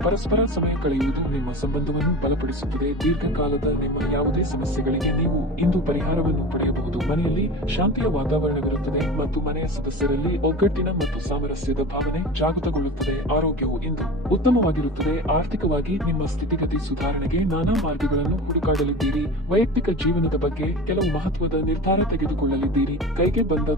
ಪರಸ್ಪರ ಸಮಯ ಕಳೆಯುವುದು ನಿಮ್ಮ ಸಂಬಂಧವನ್ನು ಬಲಪಡಿಸುತ್ತದೆ. ದೀರ್ಘಕಾಲದ ನಿಮ್ಮ ಯಾವುದೇ ಸಮಸ್ಯೆಗಳಿಗೆ ನೀವು ಇಂದು ಪರಿಹಾರವನ್ನು ಪಡೆಯಬಹುದು. ಮನೆಯಲ್ಲಿ ಶಾಂತಿಯ ವಾತಾವರಣವಿರುತ್ತದೆ ಮತ್ತು ಮನೆಯ ಸದಸ್ಯರಲ್ಲಿ ಒಗ್ಗಟ್ಟಿನ ಮತ್ತು ಸಾಮರಸ್ಯದ ಭಾವನೆ ಜಾಗೃತಗೊಳ್ಳುತ್ತದೆ. ಆರೋಗ್ಯವು ಇಂದು ಉತ್ತಮವಾಗಿರುತ್ತದೆ. ಆರ್ಥಿಕವಾಗಿ ನಿಮ್ಮ ಸ್ಥಿತಿಗತಿ ಸುಧಾರಣೆಗೆ ನಾನಾ ಮಾರ್ಗಗಳನ್ನು ಹುಡುಕಾಡಲಿದ್ದೀರಿ. ವೈಯಕ್ತಿಕ ಜೀವನದ ಬಗ್ಗೆ ಕೆಲವು ಮಹತ್ವದ ನಿರ್ಧಾರ ತೆಗೆದುಕೊಳ್ಳಲಿದ್ದೀರಿ. ಕೈಗೆ ಬಂದ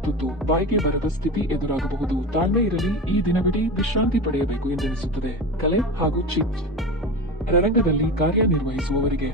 ತುತ್ತು ಬಾಯಿಗೆ ಬರದ ಸ್ಥಿತಿ ಎದುರಾಗಬಹುದು. ತಾಳ್ಮೆ ಇರಲಿ. ಈ ದಿನವಿಡೀ ವಿಶ್ರಾಂತಿ ಪಡೆಯಬೇಕು ಎಂದೆನಿಸುತ್ತದೆ. ಕಲೆ ಹಾಗೂ ರಂಗದಲ್ಲಿ ಕಾರ್ಯನಿರ್ವಹಿಸುವವರಿಗೆ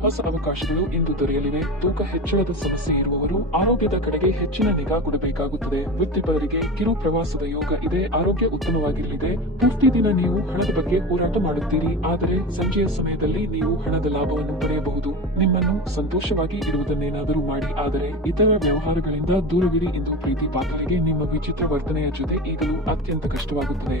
ಹೊಸ ಅವಕಾಶಗಳು ಇಂದು ದೊರೆಯಲಿವೆ. ತೂಕ ಹೆಚ್ಚಳದ ಸಮಸ್ಯೆ ಇರುವವರು ಆರೋಗ್ಯದ ಕಡೆಗೆ ಹೆಚ್ಚಿನ ನಿಗಾ ಕೊಡಬೇಕಾಗುತ್ತದೆ. ವೃತ್ತಿಪರರಿಗೆ ಕಿರು ಪ್ರವಾಸದ ಯೋಗ ಇದೆ. ಆರೋಗ್ಯ ಉತ್ತಮವಾಗಿರಲಿದೆ. ಪೂರ್ತಿ ದಿನ ನೀವು ಹಣದ ಬಗ್ಗೆ ಹೋರಾಟ ಮಾಡುತ್ತೀರಿ, ಆದರೆ ಸಂಜೆಯ ಸಮಯದಲ್ಲಿ ನೀವು ಹಣದ ಲಾಭವನ್ನು ಪಡೆಯಬಹುದು. ನಿಮ್ಮನ್ನು ಸಂತೋಷವಾಗಿ ಇಡುವುದನ್ನೇನಾದರೂ ಮಾಡಿ, ಆದರೆ ಇತರ ವ್ಯವಹಾರಗಳಿಂದ ದೂರವಿಡಿ. ಇಂದು ಪ್ರೀತಿ ಪಾತ್ರರಿಗೆ ನಿಮ್ಮ ವಿಚಿತ್ರ ವರ್ತನೆಯ ಜೊತೆ ಈಗಲೂ ಅತ್ಯಂತ ಕಷ್ಟವಾಗುತ್ತದೆ.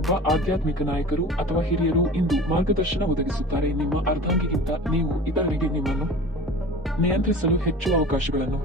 ಒಬ್ಬ ಆಧ್ಯಾತ್ಮಿಕ ನಾಯಕರು ಅಥವಾ ಹಿರಿಯರು ಇಂದು ಮಾರ್ಗದರ್ಶನ ಒದಗಿಸುತ್ತಾರೆ. ನಿಮ್ಮ ಅರ್ಧಾಂಗಿಗಿಂತ ನೀವು ಇತರರಿಗೆ ನಿಮ್ಮನ್ನು ನಿಯಂತ್ರಿಸಲು ಹೆಚ್ಚು ಅವಕಾಶಗಳನ್ನು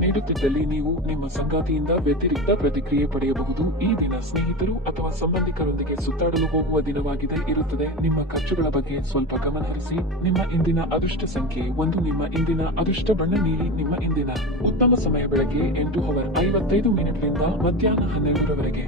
ನೀಡುತ್ತಿದ್ದಲ್ಲಿ ನೀವು ನಿಮ್ಮ ಸಂಗಾತಿಯಿಂದ ವ್ಯತಿರಿಕ್ತ ಪ್ರತಿಕ್ರಿಯೆ ಪಡೆಯಬಹುದು. ಈ ದಿನ ಸ್ನೇಹಿತರು ಅಥವಾ ಸಂಬಂಧಿಕರೊಂದಿಗೆ ಸುತ್ತಾಡಲು ಹೋಗುವ ದಿನವಾಗಿದೆ ಇರುತ್ತದೆ. ನಿಮ್ಮ ಖರ್ಚುಗಳ ಬಗ್ಗೆ ಸ್ವಲ್ಪ ಗಮನ ಹರಿಸಿ. ನಿಮ್ಮ ಇಂದಿನ ಅದೃಷ್ಟ ಸಂಖ್ಯೆ 1. ನಿಮ್ಮ ಇಂದಿನ ಅದೃಷ್ಟ ಬಣ್ಣ ನೀಲಿ. ನಿಮ್ಮ ಇಂದಿನ ಉತ್ತಮ ಸಮಯ ಬೆಳಗ್ಗೆ 8:55 ರಿಂದ ಮಧ್ಯಾಹ್ನ 12ರವರೆಗೆ.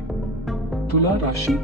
ತುಲಾ ರಾಶಿ.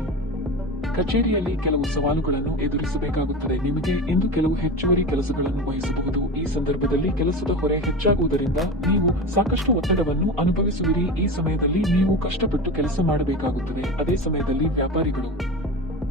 ಕಚೇರಿಯಲ್ಲಿ ಕೆಲವು ಸವಾಲುಗಳನ್ನು ಎದುರಿಸಬೇಕಾಗುತ್ತದೆ. ನಿಮಗೆ ಇಂದು ಕೆಲವು ಹೆಚ್ಚುವರಿ ಕೆಲಸಗಳನ್ನು ವಹಿಸಬಹುದು. ಈ ಸಂದರ್ಭದಲ್ಲಿ ಕೆಲಸದ ಹೊರೆ ಹೆಚ್ಚಾಗುವುದರಿಂದ ನೀವು ಸಾಕಷ್ಟು ಒತ್ತಡವನ್ನು ಅನುಭವಿಸುವಿರಿ. ಈ ಸಮಯದಲ್ಲಿ ನೀವು ಕಷ್ಟಪಟ್ಟು ಕೆಲಸ ಮಾಡಬೇಕಾಗುತ್ತದೆ. ಅದೇ ಸಮಯದಲ್ಲಿ ವ್ಯಾಪಾರಿಗಳು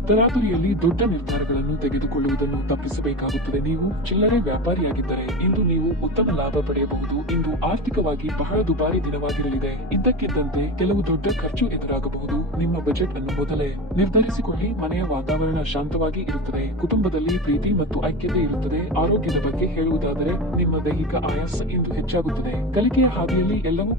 ತರಾತುರಿಯಲ್ಲಿ ದೊಡ್ಡ ನಿರ್ಧಾರಗಳನ್ನು ತೆಗೆದುಕೊಳ್ಳುವುದನ್ನು ತಪ್ಪಿಸಬೇಕಾಗುತ್ತದೆ. ನೀವು ಚಿಲ್ಲರೆ ವ್ಯಾಪಾರಿಯಾಗಿದ್ದರೆ ಇಂದು ನೀವು ಉತ್ತಮ ಲಾಭ ಪಡೆಯಬಹುದು. ಇಂದು ಆರ್ಥಿಕವಾಗಿ ಬಹಳ ದುಬಾರಿ ದಿನವಾಗಿರಲಿದೆ. ಇದ್ದಕ್ಕಿದ್ದಂತೆ ಕೆಲವು ದೊಡ್ಡ ಖರ್ಚು ಎದುರಾಗಬಹುದು. ನಿಮ್ಮ ಬಜೆಟ್ ಅನ್ನು ಮೊದಲೇ ನಿರ್ಧರಿಸಿಕೊಳ್ಳಿ. ಮನೆಯ ವಾತಾವರಣ ಶಾಂತವಾಗಿ ಇರುತ್ತದೆ. ಕುಟುಂಬದಲ್ಲಿ ಪ್ರೀತಿ ಮತ್ತು ಐಕ್ಯತೆ ಇರುತ್ತದೆ. ಆರೋಗ್ಯದ ಬಗ್ಗೆ ಹೇಳುವುದಾದರೆ ನಿಮ್ಮ ದೈಹಿಕ ಆಯಾಸ ಇಂದು ಹೆಚ್ಚಾಗುತ್ತದೆ. ಕಲಿಕೆಯ ಹಾದಿಯಲ್ಲಿ ಎಲ್ಲವೂ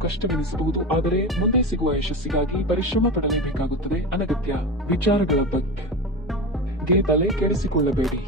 ಕಷ್ಟವೆನಿಸಬಹುದು, ಆದರೆ ಮುಂದೆ ಸಿಗುವ ಯಶಸ್ಸಿಗಾಗಿ ಪರಿಶ್ರಮ ಪಡಲೇಬೇಕಾಗುತ್ತದೆ. ಅನಗತ್ಯ ವಿಚಾರಗಳ ಬಗ್ಗೆ ತಲೆ ಕೆಡಿಸಿಕೊಳ್ಳಬೇಡಿ.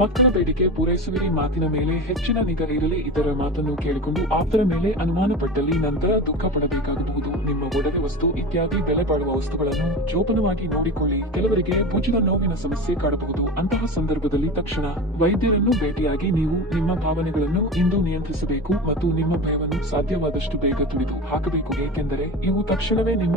ಮಕ್ಕಳ ಬೇಡಿಕೆ ಪೂರೈಸುವಿರಿ. ಮಾತಿನ ಮೇಲೆ ಹೆಚ್ಚಿನ ನಿಗಾ ಇರಲಿ. ಇದರ ಮಾತನ್ನು ಕೇಳಿಕೊಂಡು ಆಪ್ತರ ಮೇಲೆ ಅನುಮಾನ ಪಟ್ಟಲ್ಲಿ ನಂತರ ದುಃಖ ಪಡಬೇಕಾಗಬಹುದು. ನಿಮ್ಮ ಒಡವೆ ವಸ್ತು ಇತ್ಯಾದಿ ಬೆಲೆ ಬಾಳುವ ವಸ್ತುಗಳನ್ನು ಜೋಪಾನವಾಗಿ ನೋಡಿಕೊಳ್ಳಿ. ಕೆಲವರಿಗೆ ಭುಜದ ನೋವಿನ ಸಮಸ್ಯೆ ಕಾಡಬಹುದು. ಅಂತಹ ಸಂದರ್ಭದಲ್ಲಿ ತಕ್ಷಣ ವೈದ್ಯರನ್ನು ಭೇಟಿಯಾಗಿ. ನೀವು ನಿಮ್ಮ ಭಾವನೆಗಳನ್ನು ಇಂದು ನಿಯಂತ್ರಿಸಬೇಕು ಮತ್ತು ನಿಮ್ಮ ಭಯವನ್ನು ಸಾಧ್ಯವಾದಷ್ಟು ಬೇಗ ತುಳಿದು ಹಾಕಬೇಕು, ಏಕೆಂದರೆ ಇವು ತಕ್ಷಣವೇ ನಿಮ್ಮ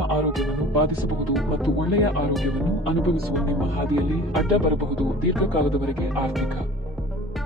ಆರೋಗ್ಯವನ್ನು ಬಾಧಿಸಬಹುದು ಮತ್ತು ಒಳ್ಳೆಯ ಆರೋಗ್ಯವನ್ನು ಅನುಭವಿಸುವ ನಿಮ್ಮ ಹಾದಿಯಲ್ಲಿ ಅಡ್ಡ ಬರಬಹುದು. ದೀರ್ಘಕಾಲದವರೆಗೆ ಆರ್ಥಿಕ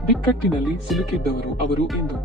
ಬಿಕ್ಕಟ್ಟಿನಲ್ಲಿ ಸಿಲುಕಿದ್ದವರು ಅವರು ಇಂದು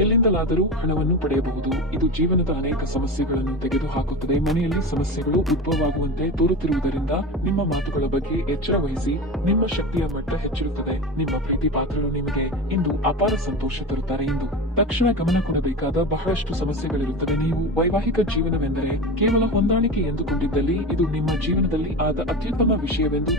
ಎಲ್ಲಿಂದಲಾದರೂ ಹಣವನ್ನು ಪಡೆಯಬಹುದು. ಇದು ಜೀವನದ ಅನೇಕ ಸಮಸ್ಯೆಗಳನ್ನು ತೆಗೆದುಹಾಕುತ್ತದೆ. ಮನೆಯಲ್ಲಿ ಸಮಸ್ಯೆಗಳು ಉದ್ಭವವಾಗುವಂತೆ ತೋರುತ್ತಿರುವುದರಿಂದ ನಿಮ್ಮ ಮಾತುಗಳ ಬಗ್ಗೆ ಎಚ್ಚರ ವಹಿಸಿ. ನಿಮ್ಮ ಶಕ್ತಿಯ ಮಟ್ಟ ಹೆಚ್ಚಿರುತ್ತದೆ. ನಿಮ್ಮ ಪ್ರೀತಿ ಪಾತ್ರರು ನಿಮಗೆ ಇಂದು ಅಪಾರ ಸಂತೋಷ ತರುತ್ತಾರೆ. ಇಂದು ತಕ್ಷಣ ಗಮನ ಕೊಡಬೇಕಾದ ಬಹಳಷ್ಟು ಸಮಸ್ಯೆಗಳಿರುತ್ತವೆ. ನೀವು ವೈವಾಹಿಕ ಜೀವನವೆಂದರೆ ಕೇವಲ ಹೊಂದಾಣಿಕೆ ಎಂದುಕೊಂಡಿದ್ದಲ್ಲಿ ಇದು ನಿಮ್ಮ ಜೀವನದಲ್ಲಿ ಆದ ಅತ್ಯುತ್ತಮ ವಿಷಯವೆಂದು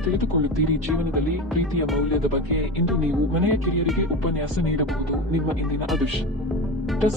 ತಿಳಿದುಕೊಳ್ಳುತ್ತೀರಿ. ಜೀವನದಲ್ಲಿ ಪ್ರೀತಿಯ ಮೌಲ್ಯದ ಬಗ್ಗೆ ಇಂದು ನೀವು ಮನೆಯ ಕಿರಿಯರಿಗೆ ಉಪನ್ಯಾಸ ನೀಡಬಹುದು. ನಿಮ್ಮ ಇಂದಿನ ಅದೃಷ್ಟ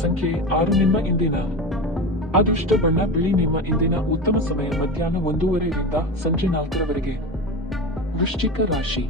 ಸಂಖ್ಯೆ 6. ನಿಮ್ಮ ಇಂದಿನ ಅದೃಷ್ಟ ಬಣ್ಣ ಬಿಳಿ. ನಿಮ್ಮ ಇಂದಿನ ಉತ್ತಮ ಸಮಯ ಮಧ್ಯಾಹ್ನ 1:30 ರಿಂದ ಸಂಜೆ 4ರವರೆಗೆ. ವೃಶ್ಚಿಕ ರಾಶಿ.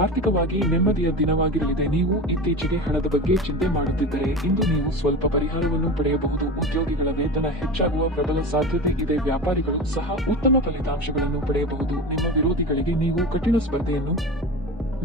ಆರ್ಥಿಕವಾಗಿ ನೆಮ್ಮದಿಯ ದಿನವಾಗಿರಲಿದೆ. ನೀವು ಇತ್ತೀಚೆಗೆ ಹಣದ ಬಗ್ಗೆ ಚಿಂತೆ ಮಾಡುತ್ತಿದ್ದರೆ ಇಂದು ನೀವು ಸ್ವಲ್ಪ ಪರಿಹಾರವನ್ನು ಪಡೆಯಬಹುದು. ಉದ್ಯೋಗಿಗಳ ವೇತನ ಹೆಚ್ಚಾಗುವ ಪ್ರಬಲ ಸಾಧ್ಯತೆ ಇದೆ. ವ್ಯಾಪಾರಿಗಳು ಸಹ ಉತ್ತಮ ಫಲಿತಾಂಶಗಳನ್ನು ಪಡೆಯಬಹುದು. ನಿಮ್ಮ ವಿರೋಧಿಗಳಿಗೆ ನೀವು ಕಠಿಣ ಸ್ಪರ್ಧೆಯನ್ನು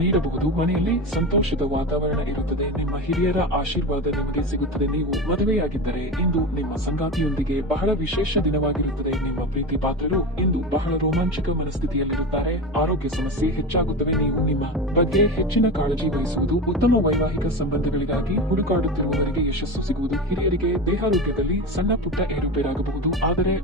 ನೀಡಬಹುದು. ಮನೆಯಲ್ಲಿ ಸಂತೋಷದ ವಾತಾವರಣ ಇರುತ್ತದೆ. ನಿಮ್ಮ ಹಿರಿಯರ ಆಶೀರ್ವಾದ ನಿಮಗೆ ಸಿಗುತ್ತದೆ. ನೀವು ಮದುವೆಯಾಗಿದ್ದರೆ ಇಂದು ನಿಮ್ಮ ಸಂಗಾತಿಯೊಂದಿಗೆ ಬಹಳ ವಿಶೇಷ ದಿನವಾಗಿರುತ್ತದೆ. ನಿಮ್ಮ ಪ್ರೀತಿ ಪಾತ್ರರು ಇಂದು ಬಹಳ ರೋಮಾಂಚಕ ಮನಸ್ಥಿತಿಯಲ್ಲಿರುತ್ತಾರೆ. ಆರೋಗ್ಯ ಸಮಸ್ಯೆ ಹೆಚ್ಚಾಗುತ್ತವೆ. ನೀವು ನಿಮ್ಮ ಬಗ್ಗೆ ಹೆಚ್ಚಿನ ಕಾಳಜಿ ವಹಿಸುವುದು ಉತ್ತಮ. ವೈವಾಹಿಕ ಸಂಬಂಧಗಳಿಗಾಗಿ ಹುಡುಕಾಡುತ್ತಿರುವವರಿಗೆ ಯಶಸ್ಸು ಸಿಗುವುದು. ಹಿರಿಯರಿಗೆ ದೇಹಾರೋಗ್ಯದಲ್ಲಿ ಸಣ್ಣ ಪುಟ್ಟ ಏರುಪೇರಾಗಬಹುದು, ಆದರೆ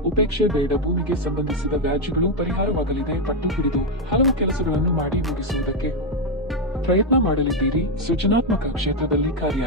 ಉಪೇಕ್ಷೆ ಬೇಡ. ಭೂಮಿಗೆ ಸಂಬಂಧಿಸಿದ ವ್ಯಾಜ್ಯಗಳು ಪರಿಹಾರವಾಗಲಿದೆ. ಪಟ್ಟು ಹಿಡಿದು ಹಲವು ಕೆಲಸಗಳನ್ನು ಮಾಡಿ ಮುಗಿಸುವುದಕ್ಕೆ ಪ್ರಯತ್ನ ಮಾಡಲಿದ್ದೀರಿ. ಸೃಜನಾತ್ಮಕ ಕ್ಷೇತ್ರದಲ್ಲಿ ಕಾರ್ಯ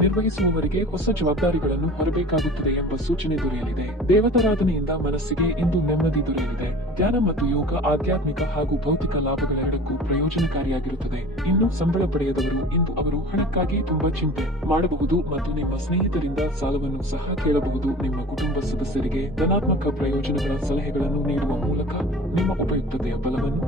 ನಿರ್ವಹಿಸುವವರಿಗೆ ಹೊಸ ಜವಾಬ್ದಾರಿಗಳನ್ನು ಹೊರಬೇಕಾಗುತ್ತದೆ ಎಂಬ ಸೂಚನೆ ದೊರೆಯಲಿದೆ. ದೇವತಾರಾಧನೆಯಿಂದ ಮನಸ್ಸಿಗೆ ಇಂದು ನೆಮ್ಮದಿ ದೊರೆಯಲಿದೆ. ಧ್ಯಾನ ಮತ್ತು ಯೋಗ ಆಧ್ಯಾತ್ಮಿಕ ಹಾಗೂ ಭೌತಿಕ ಲಾಭಗಳೆರಡಕ್ಕೂ ಪ್ರಯೋಜನಕಾರಿಯಾಗಿರುತ್ತದೆ. ಇನ್ನು ಸಂಬಳ ಪಡೆಯದವರು ಇಂದು ಅವರು ಹಣಕ್ಕಾಗಿ ತುಂಬಾ ಚಿಂತೆ ಮಾಡಬಹುದು ಮತ್ತು ನಿಮ್ಮ ಸ್ನೇಹಿತರಿಂದ ಸಾಲವನ್ನು ಸಹ ಕೇಳಬಹುದು. ನಿಮ್ಮ ಕುಟುಂಬ ಸದಸ್ಯರಿಗೆ ಧನಾತ್ಮಕ ಪ್ರಯೋಜನಗಳ ಸಲಹೆಗಳನ್ನು ನೀಡುವ ಮೂಲಕ ನಿಮ್ಮ ಉಪಯುಕ್ತತೆಯ ಬಲವನ್ನು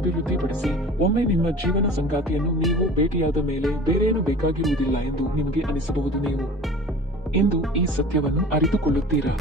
ಅಭಿವೃದ್ಧಿಪಡಿಸಿ. ಒಮ್ಮೆ ನಿಮ್ಮ ಜೀವನ ಸಂಗಾತಿಯನ್ನು ನೀವು ಭೇಟಿಯಾದ ಮೇಲೆ ಬೇರೇನು ಬೇಕಾಗಿರುವುದಿಲ್ಲ ಎಂದು ನಿಮಗೆ ಅನಿಸಬಹುದು. ನೀವು ಇಂದು ಈ ಸತ್ಯವನ್ನು ಅರಿತುಕೊಳ್ಳುತ್ತೀರಾ?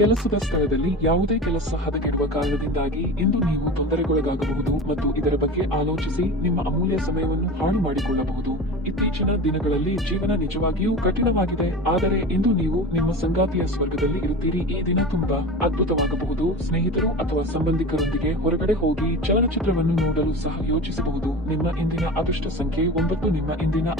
ಕೆಲಸದ ಸ್ಥಳದಲ್ಲಿ ಯಾವುದೇ ಕೆಲಸ ಹದಗೆಡುವ ಕಾರಣದಿಂದಾಗಿ ಇಂದು ನೀವು ತೊಂದರೆಗೊಳಗಾಗಬಹುದು ಮತ್ತು ಇದರ ಬಗ್ಗೆ ಆಲೋಚಿಸಿ ನಿಮ್ಮ ಅಮೂಲ್ಯ ಸಮಯವನ್ನು ಹಾಳು ಮಾಡಿಕೊಳ್ಳಬಹುದು. ಇತ್ತೀಚಿನ ದಿನಗಳಲ್ಲಿ ಜೀವನ ನಿಜವಾಗಿಯೂ ಕಠಿಣವಾಗಿದೆ, ಆದರೆ ಇಂದು ನೀವು ನಿಮ್ಮ ಸಂಗಾತಿಯ ಸ್ವರ್ಗದಲ್ಲಿ ಇರುತ್ತೀರಿ. ಈ ದಿನ ತುಂಬಾ ಅದ್ಭುತವಾಗಬಹುದು. ಸ್ನೇಹಿತರು ಅಥವಾ ಸಂಬಂಧಿಕರೊಂದಿಗೆ ಹೊರಗಡೆ ಹೋಗಿ ಚಲನಚಿತ್ರವನ್ನು ನೋಡಲು ಸಹ ಯೋಚಿಸಬಹುದು. ನಿಮ್ಮ ಇಂದಿನ ಅದೃಷ್ಟ ಸಂಖ್ಯೆ 9. ನಿಮ್ಮ ಇಂದಿನ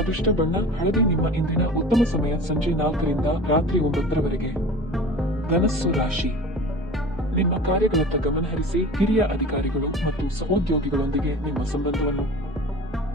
ಅದೃಷ್ಟ ಬಣ್ಣ ಹಳದಿ. ನಿಮ್ಮ ಇಂದಿನ ಉತ್ತಮ ಸಮಯ ಸಂಜೆ 4 ರಿಂದ ರಾತ್ರಿ 9ರವರೆಗೆ. ಧನಸ್ಸು ರಾಶಿ. ನಿಮ್ಮ ಕಾರ್ಯಗಳತ್ತ ಗಮನಹರಿಸಿ. ಹಿರಿಯ ಅಧಿಕಾರಿಗಳು ಮತ್ತು ಸಹೋದ್ಯೋಗಿಗಳೊಂದಿಗೆ ನಿಮ್ಮ ಸಂಬಂಧವನ್ನು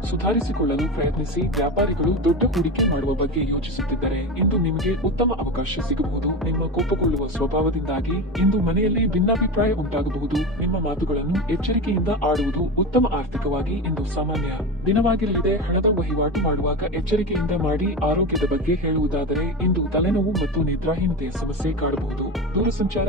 ಸುಧಾರಿಸಿಕೊಳ್ಳಲು ಪ್ರಯತ್ನಿಸಿ. ವ್ಯಾಪಾರಿಗಳು ದೊಡ್ಡ ಹೂಡಿಕೆ ಮಾಡುವ ಬಗ್ಗೆ ಯೋಚಿಸುತ್ತಿದ್ದರೆ ಇಂದು ನಿಮಗೆ ಉತ್ತಮ ಅವಕಾಶ ಸಿಗಬಹುದು. ನಿಮ್ಮ ಕೋಪಗೊಳ್ಳುವ ಸ್ವಭಾವದಿಂದಾಗಿ ಇಂದು ಮನೆಯಲ್ಲಿ ಭಿನ್ನಾಭಿಪ್ರಾಯ ಉಂಟಾಗಬಹುದು. ನಿಮ್ಮ ಮಾತುಗಳನ್ನು ಎಚ್ಚರಿಕೆಯಿಂದ ಆಡುವುದು ಉತ್ತಮ. ಆರ್ಥಿಕವಾಗಿ ಇಂದು ಸಾಮಾನ್ಯ ದಿನವಾಗಿರಲಿದೆ. ಹಣದ ವಹಿವಾಟು ಮಾಡುವಾಗ ಎಚ್ಚರಿಕೆಯಿಂದ ಮಾಡಿ. ಆರೋಗ್ಯದ ಬಗ್ಗೆ ಹೇಳುವುದಾದರೆ ಇಂದು ತಲೆನೋವು ಮತ್ತು ನಿದ್ರಾಹೀನತೆಯ ಸಮಸ್ಯೆ ಕಾಡಬಹುದು. ದೂರಸಂಚಾರ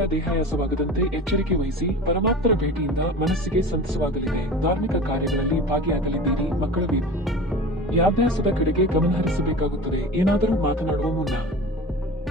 ದೇಹಾಯಾಸವಾಗದಂತೆ ಎಚ್ಚರಿಕೆ ವಹಿಸಿ. ಪರಮಾತ್ಮರ ಭೇಟಿಯಿಂದ ಮನಸ್ಸಿಗೆ ಸಂತಸವಾಗಲಿದೆ. ಧಾರ್ಮಿಕ ಕಾರ್ಯಗಳಲ್ಲಿ ಭಾಗಿಯಾಗಲಿದ್ದೀರಿ. ಮಕ್ಕಳ ವಿದ್ಯಾಭ್ಯಾಸದ ಕಡೆಗೆ ಗಮನಹರಿಸಬೇಕಾಗುತ್ತದೆ. ಏನಾದರೂ ಮಾತನಾಡುವ ಮುನ್ನ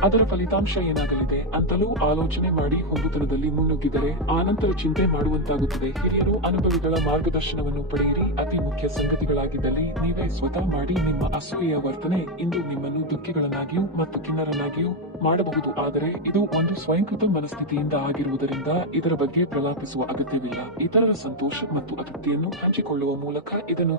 ಅದರ ಫಲಿತಾಂಶ ಏನಾಗಲಿದೆ ಅಂತಲೂ ಆಲೋಚನೆ ಮಾಡಿ ಹೊಂಬುತನದಲ್ಲಿ ಮುನ್ನುಗ್ಗಿದರೆ ಆನಂತರ ಚಿಂತೆ ಮಾಡುವಂತಾಗುತ್ತದೆ. ಹಿರಿಯರು ಅನುಭವಿಗಳ ಮಾರ್ಗದರ್ಶನವನ್ನು ಪಡೆಯಿರಿ. ಅತಿ ಮುಖ್ಯ ಸಂಗತಿಗಳಾಗಿದ್ದಲ್ಲಿ ನೀವೇ ಸ್ವತಃ ಮಾಡಿ. ನಿಮ್ಮ ಅಸೂಯೆಯ ವರ್ತನೆ ಇಂದು ನಿಮ್ಮನ್ನು ದುಃಖಿಗಳನ್ನಾಗಿಯೂ ಮತ್ತು ಖಿನ್ನರನ್ನಾಗಿಯೂ ಮಾಡಬಹುದು, ಆದರೆ ಇದು ಒಂದು ಸ್ವಯಂಕೃತ ಮನಸ್ಥಿತಿಯಿಂದ ಆಗಿರುವುದರಿಂದ ಇದರ ಬಗ್ಗೆ ಪ್ರಲಾಪಿಸುವ ಅಗತ್ಯವಿಲ್ಲ. ಇತರರ ಸಂತೋಷ ಮತ್ತು ಅತೃಪ್ತಿಯನ್ನು ಹಂಚಿಕೊಳ್ಳುವ ಮೂಲಕ ಇದನ್ನು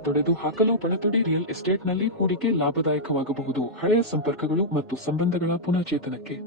ತೊಡೆದು ಹಾಕಲು ಪಣತೊಡಿ. ರಿಯಲ್ ಎಸ್ಟೇಟ್ನಲ್ಲಿ ಹೂಡಿಕೆ ಲಾಭದಾಯಕವಾಗಬಹುದು. ಹಳೆಯ ಸಂಪರ್ಕಗಳು ಮತ್ತು ಸಂಬಂಧಗಳ ಪುನಶ್ಚೇತನಕ್ಕೆ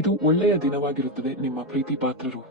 ಇದು ಒಳ್ಳೆಯ ದಿನವಾಗಿರುತ್ತದೆ. ನಿಮ್ಮ ಪ್ರೀತಿ ಪಾತ್ರರು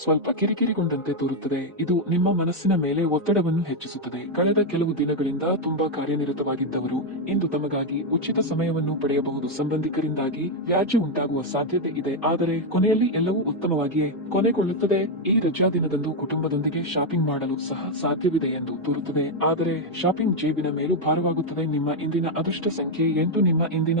ಸ್ವಲ್ಪ ಕಿರಿಕಿರಿಗೊಂಡಂತೆ ತೋರುತ್ತದೆ. ಇದು ನಿಮ್ಮ ಮನಸ್ಸಿನ ಮೇಲೆ ಒತ್ತಡವನ್ನು ಹೆಚ್ಚಿಸುತ್ತದೆ. ಕಳೆದ ಕೆಲವು ದಿನಗಳಿಂದ ತುಂಬಾ ಕಾರ್ಯನಿರತವಾಗಿದ್ದವರು ಇಂದು ತಮಗಾಗಿ ಉಚಿತ ಸಮಯವನ್ನು ಪಡೆಯಬಹುದು. ಸಂಬಂಧಿಕರಿಂದಾಗಿ ವ್ಯಾಜ್ಯ ಉಂಟಾಗುವ ಸಾಧ್ಯತೆ ಇದೆ, ಆದರೆ ಕೊನೆಯಲ್ಲಿ ಎಲ್ಲವೂ ಉತ್ತಮವಾಗಿಯೇ ಕೊನೆಗೊಳ್ಳುತ್ತದೆ. ಈ ರಜಾ ದಿನದಂದು ಕುಟುಂಬದೊಂದಿಗೆ ಶಾಪಿಂಗ್ ಮಾಡಲು ಸಹ ಸಾಧ್ಯವಿದೆ ಎಂದು ತೋರುತ್ತದೆ, ಆದರೆ ಶಾಪಿಂಗ್ ಜೇಬಿನ ಮೇಲೂ ಭಾರವಾಗುತ್ತದೆ. ನಿಮ್ಮ ಇಂದಿನ ಅದೃಷ್ಟ ಸಂಖ್ಯೆ 8. ನಿಮ್ಮ ಇಂದಿನ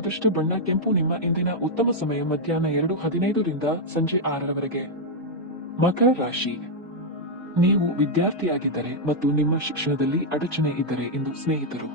ಅದೃಷ್ಟ ಬಣ್ಣ ಕೆಂಪು. ನಿಮ್ಮ ಇಂದಿನ ಉತ್ತಮ ಸಮಯ ಮಧ್ಯಾಹ್ನ 2:15 ರಿಂದ ಸಂಜೆ 6ರವರೆಗೆ. ಮಕರ ರಾಶಿ. ನೀವು ವಿದ್ಯಾರ್ಥಿಯಾಗಿದ್ದರೆ ಮತ್ತು ನಿಮ್ಮ ಶಿಕ್ಷಣದಲ್ಲಿ ಅಡಚಣೆ ಇದ್ದರೆ ಇಂದು ಸ್ನೇಹಿತರು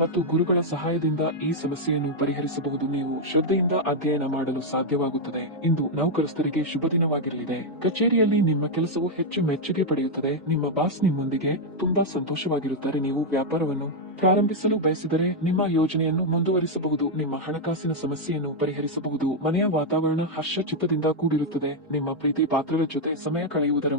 ಮತ್ತು ಗುರುಗಳ ಸಹಾಯದಿಂದ ಈ ಸಮಸ್ಯೆಯನ್ನು ಪರಿಹರಿಸಬಹುದು. ನೀವು ಶ್ರದ್ಧೆಯಿಂದ ಅಧ್ಯಯನ ಮಾಡಲು ಸಾಧ್ಯವಾಗುತ್ತದೆ. ಇಂದು ನೌಕರಸ್ಥರಿಗೆ ಶುಭ ದಿನವಾಗಿರಲಿದೆ. ಕಚೇರಿಯಲ್ಲಿ ನಿಮ್ಮ ಕೆಲಸವು ಹೆಚ್ಚು ಮೆಚ್ಚುಗೆ ಪಡೆಯುತ್ತದೆ. ನಿಮ್ಮ ಬಾಸ್ ನಿಮ್ಮೊಂದಿಗೆ ತುಂಬಾ ಸಂತೋಷವಾಗಿರುತ್ತಾರೆ. ನೀವು ವ್ಯಾಪಾರವನ್ನು ಪ್ರಾರಂಭಿಸಲು ಬಯಸಿದರೆ ನಿಮ್ಮ ಯೋಜನೆಯನ್ನು ಮುಂದುವರಿಸಬಹುದು. ನಿಮ್ಮ ಹಣಕಾಸಿನ ಸಮಸ್ಯೆಯನ್ನು ಪರಿಹರಿಸಬಹುದು. ಮನೆಯ ವಾತಾವರಣ ಹರ್ಷಚಿತ್ತದಿಂದ ಕೂಡಿರುತ್ತದೆ. ನಿಮ್ಮ ಪ್ರೀತಿ ಪಾತ್ರರ ಜೊತೆ ಸಮಯ ಕಳೆಯುವುದರ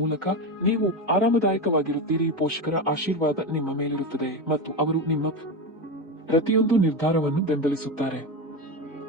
ಮೂಲಕ ನೀವು ಆರಾಮದಾಯಕವಾಗಿರುತ್ತೀರಿ. ಪೋಷಕರ ಆಶೀರ್ವಾದ ನಿಮ್ಮ ಮೇಲಿರುತ್ತದೆ ಮತ್ತು ಅವರು ನಿಮ್ಮ ಪ್ರತಿಯೊಂದು ನಿರ್ಧಾರವನ್ನು ಬೆಂಬಲಿಸುತ್ತಾರೆ.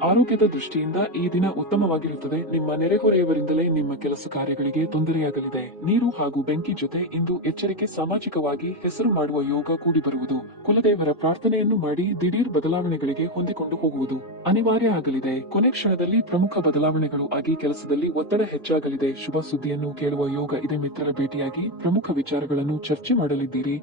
ಆರೋಗ್ಯದ ದೃಷ್ಟಿಯಿಂದ ಈ ದಿನ ಉತ್ತಮವಾಗಿರುತ್ತದೆ. ನಿಮ್ಮ ನೆರೆಹೊರೆಯವರಿಂದಲೇ ನಿಮ್ಮ ಕೆಲಸ ಕಾರ್ಯಗಳಿಗೆ ತೊಂದರೆಯಾಗಲಿದೆ. ನೀರು ಹಾಗೂ ಬೆಂಕಿ ಜೊತೆ ಇಂದು ಎಚ್ಚರಿಕೆ. ಸಾಮಾಜಿಕವಾಗಿ ಹೆಸರು ಮಾಡುವ ಯೋಗ ಕೂಡಿ ಬರುವುದು. ಕುಲದೇವರ ಪ್ರಾರ್ಥನೆಯನ್ನು ಮಾಡಿ. ದಿಢೀರ್ ಬದಲಾವಣೆಗಳಿಗೆ ಹೊಂದಿಕೊಂಡು ಹೋಗುವುದು ಅನಿವಾರ್ಯ ಆಗಲಿದೆ. ಕೊನೆ ಕ್ಷಣದಲ್ಲಿ ಪ್ರಮುಖ ಬದಲಾವಣೆಗಳು ಆಗಿ ಕೆಲಸದಲ್ಲಿ ಒತ್ತಡ ಹೆಚ್ಚಾಗಲಿದೆ. ಶುಭ ಸುದ್ದಿಯನ್ನು ಕೇಳುವ ಯೋಗ ಇದೆ. ಮಿತ್ರರ ಭೇಟಿಯಾಗಿ ಪ್ರಮುಖ ವಿಚಾರಗಳನ್ನು ಚರ್ಚೆ ಮಾಡಲಿದ್ದೀರಿ.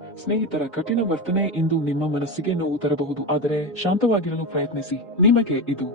ಸ್ನೇಹಿತರ ಕಠಿಣ ವರ್ತನೆ ಇಂದು ನಿಮ್ಮ ಮನಸ್ಸಿಗೆ ನೋವು ತರಬಹುದು, ಆದರೆ ಶಾಂತವಾಗಿರಲು ಪ್ರಯತ್ನಿಸಿ. ನಿಮಗೆ ಇದು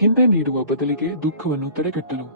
ಹಿಂದೆ ನೀಡುವ ಬದಲಿಗೆ ದುಃಖವನ್ನು ತಡೆಗಟ್ಟಲು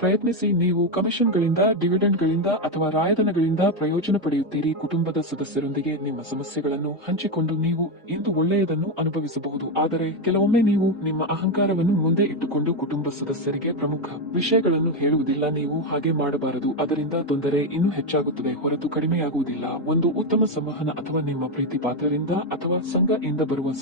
ಪ್ರಯತ್ನಿಸಿ. ನೀವು ಕಮಿಷನ್ಗಳಿಂದ, ಡಿವಿಡೆಂಡ್ಗಳಿಂದ ಅಥವಾ ರಾಯಧನಗಳಿಂದ ಪ್ರಯೋಜನ ಪಡೆಯುತ್ತೀರಿ. ಕುಟುಂಬದ ಸದಸ್ಯರೊಂದಿಗೆ ನಿಮ್ಮ ಸಮಸ್ಯೆಗಳನ್ನು ಹಂಚಿಕೊಂಡು ನೀವು ಇಂದು ಒಳ್ಳೆಯದನ್ನು ಅನುಭವಿಸಬಹುದು, ಆದರೆ ಕೆಲವೊಮ್ಮೆ ನೀವು ನಿಮ್ಮ ಅಹಂಕಾರವನ್ನು ಮುಂದೆ ಇಟ್ಟುಕೊಂಡು ಕುಟುಂಬ ಸದಸ್ಯರಿಗೆ ಪ್ರಮುಖ ವಿಷಯಗಳನ್ನು ಹೇಳುವುದಿಲ್ಲ. ನೀವು ಹಾಗೆ ಮಾಡಬಾರದು. ಅದರಿಂದ ತೊಂದರೆ ಇನ್ನೂ ಹೆಚ್ಚಾಗುತ್ತದೆ ಹೊರತು ಕಡಿಮೆಯಾಗುವುದಿಲ್ಲ. ಒಂದು ಉತ್ತಮ ಸಂವಹನ ಅಥವಾ ನಿಮ್ಮ ಪ್ರೀತಿ ಪಾತ್ರರಿಂದ ಅಥವಾ ಸಂಘ ಇಂದ ಬರುವ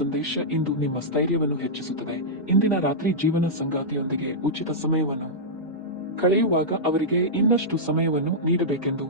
ಸಂದೇಶ ಇಂದು ನಿಮ್ಮ ಸ್ಥೈರ್ಯವನ್ನು ಹೆಚ್ಚಿಸುತ್ತದೆ. ಇಂದಿನ ರಾತ್ರಿ ಜೀವನ ಸಂಗಾತಿಯೊಂದಿಗೆ ಉಚಿತ ಸಮಯವನ್ನು ಕಳೆಯುವಾಗ ಅವರಿಗೆ ಇನ್ನಷ್ಟು ಸಮಯವನ್ನು ನೀಡಬೇಕೆಂದು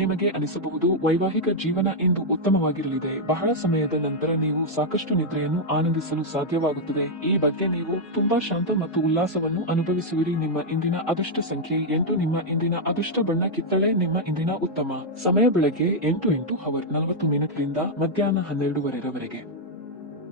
ನಿಮಗೆ ಅನಿಸಬಹುದು. ವೈವಾಹಿಕ ಜೀವನ ಇಂದು ಉತ್ತಮವಾಗಿರಲಿದೆ. ಬಹಳ ಸಮಯದ ನಂತರ ನೀವು ಸಾಕಷ್ಟು ನಿದ್ರೆಯನ್ನು ಆನಂದಿಸಲು ಸಾಧ್ಯವಾಗುತ್ತದೆ. ಈ ಬಗ್ಗೆ ನೀವು ತುಂಬಾ ಶಾಂತ ಮತ್ತು ಉಲ್ಲಾಸವನ್ನು ಅನುಭವಿಸುವಿರಿ. ನಿಮ್ಮ ಇಂದಿನ ಅದೃಷ್ಟ ಸಂಖ್ಯೆ 8. ನಿಮ್ಮ ಇಂದಿನ ಅದೃಷ್ಟ ಬಣ್ಣ ಕಿತ್ತಳೆ. ನಿಮ್ಮ ಇಂದಿನ ಉತ್ತಮ ಸಮಯ ಬೆಳಗ್ಗೆ 8:40 ರಿಂದ ಮಧ್ಯಾಹ್ನ 12:00ರವರೆಗೆ.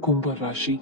ಕುಂಭ ರಾಶಿ.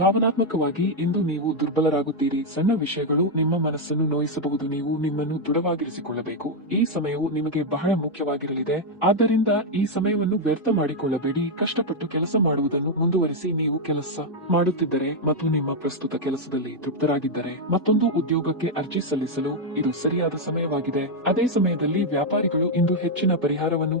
ಭಾವನಾತ್ಮಕವಾಗಿ ಇಂದು ನೀವು ದುರ್ಬಲರಾಗುತ್ತೀರಿ. ಸಣ್ಣ ವಿಷಯಗಳು ನಿಮ್ಮ ಮನಸ್ಸನ್ನು ನೋಯಿಸಬಹುದು. ನೀವು ನಿಮ್ಮನ್ನು ದೃಢವಾಗಿರಿಸಿಕೊಳ್ಳಬೇಕು. ಈ ಸಮಯವು ನಿಮಗೆ ಬಹಳ ಮುಖ್ಯವಾಗಿರಲಿದೆ, ಆದ್ದರಿಂದ ಈ ಸಮಯವನ್ನು ವ್ಯರ್ಥ ಮಾಡಿಕೊಳ್ಳಬೇಡಿ. ಕಷ್ಟಪಟ್ಟು ಕೆಲಸ ಮಾಡುವುದನ್ನು ಮುಂದುವರಿಸಿ. ನೀವು ಕೆಲಸ ಮಾಡುತ್ತಿದ್ದರೆ ಮತ್ತು ನಿಮ್ಮ ಪ್ರಸ್ತುತ ಕೆಲಸದಲ್ಲಿ ತೃಪ್ತರಾಗಿದ್ದರೆ ಮತ್ತೊಂದು ಉದ್ಯೋಗಕ್ಕೆ ಅರ್ಜಿ ಸಲ್ಲಿಸಲು ಇದು ಸರಿಯಾದ ಸಮಯವಾಗಿದೆ. ಅದೇ ಸಮಯದಲ್ಲಿ ವ್ಯಾಪಾರಿಗಳು ಇಂದು ಹೆಚ್ಚಿನ ಪರಿಹಾರವನ್ನು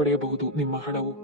ಪಡೆಯಬಹುದು. ನಿಮ್ಮ ಹಣವು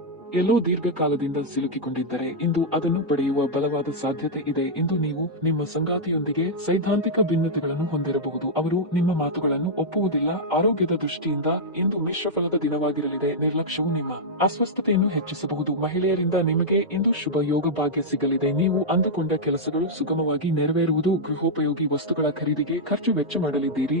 ಎಲ್ಲೋ ದೀರ್ಘಕಾಲದಿಂದ ಸಿಲುಕಿಕೊಂಡಿದ್ದರೆ ಇಂದು ಅದನ್ನು ಪಡೆಯುವ ಬಲವಾದ ಸಾಧ್ಯತೆ ಇದೆ. ಇಂದು ನೀವು ನಿಮ್ಮ ಸಂಗಾತಿಯೊಂದಿಗೆ ಸೈದ್ಧಾಂತಿಕ ಭಿನ್ನತೆಗಳನ್ನು ಹೊಂದಿರಬಹುದು. ಅವರು ನಿಮ್ಮ ಮಾತುಗಳನ್ನು ಒಪ್ಪುವುದಿಲ್ಲ. ಆರೋಗ್ಯದ ದೃಷ್ಟಿಯಿಂದ ಇಂದು ಮಿಶ್ರ ಫಲದ ದಿನವಾಗಿರಲಿದೆ. ನಿರ್ಲಕ್ಷ್ಯವು ನಿಮ್ಮ ಅಸ್ವಸ್ಥತೆಯನ್ನು ಹೆಚ್ಚಿಸಬಹುದು. ಮಹಿಳೆಯರಿಂದ ನಿಮಗೆ ಇಂದು ಶುಭ ಯೋಗ ಭಾಗ್ಯ ಸಿಗಲಿದೆ. ನೀವು ಅಂದುಕೊಂಡ ಕೆಲಸಗಳು ಸುಗಮವಾಗಿ ನೆರವೇರುವುದು. ಗೃಹೋಪಯೋಗಿ ವಸ್ತುಗಳ ಖರೀದಿಗೆ ಖರ್ಚು ವೆಚ್ಚ ಮಾಡಲಿದ್ದೀರಿ.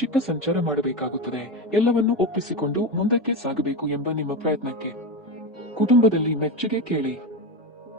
ಚಿಕ್ಕ ಸಂಚಾರ ಮಾಡಬೇಕಾಗುತ್ತದೆ. ಎಲ್ಲವನ್ನೂ ಒಪ್ಪಿಸಿಕೊಂಡು ಮುಂದಕ್ಕೆ ಸಾಗಬೇಕು ಎಂಬ ನಿಮ್ಮ ಪ್ರಯತ್ನಕ್ಕೆ ಕುಟುಂಬದಲ್ಲಿ ಮೆಚ್ಚುಗೆ ಕೇಳಿ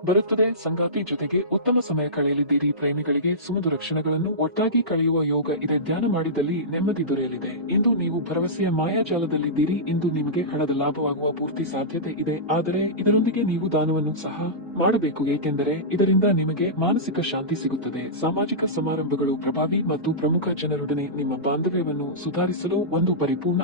ಬರುತ್ತದೆ. ಸಂಗಾತಿ ಜೊತೆಗೆ ಉತ್ತಮ ಸಮಯ ಕಳೆಯಲಿದ್ದೀರಿ. ಪ್ರೇಮಿಗಳಿಗೆ ಸುಮಧುರ ಕ್ಷಣಗಳನ್ನು ಒಟ್ಟಾಗಿ ಕಳೆಯುವ ಯೋಗ ಇದೆ. ಧ್ಯಾನ ಮಾಡಿದಲ್ಲಿ ನೆಮ್ಮದಿ ದೊರೆಯಲಿದೆ. ಇಂದು ನೀವು ಭರವಸೆಯ ಮಾಯಾಜಾಲದಲ್ಲಿದ್ದೀರಿ. ಇಂದು ನಿಮಗೆ ಹಣದ ಲಾಭವಾಗುವ ಪೂರ್ತಿ ಸಾಧ್ಯತೆ ಇದೆ. ಆದರೆ ಇದರೊಂದಿಗೆ ನೀವು ದಾನವನ್ನು ಸಹ ಮಾಡಬೇಕು, ಏಕೆಂದರೆ ಇದರಿಂದ ನಿಮಗೆ ಮಾನಸಿಕ ಶಾಂತಿ ಸಿಗುತ್ತದೆ. ಸಾಮಾಜಿಕ ಸಮಾರಂಭಗಳು ಪ್ರಭಾವಿ ಮತ್ತು ಪ್ರಮುಖ ಜನರೊಡನೆ ನಿಮ್ಮ ಬಾಂಧವ್ಯವನ್ನು ಸುಧಾರಿಸಲು ಒಂದು ಪರಿಪೂರ್ಣ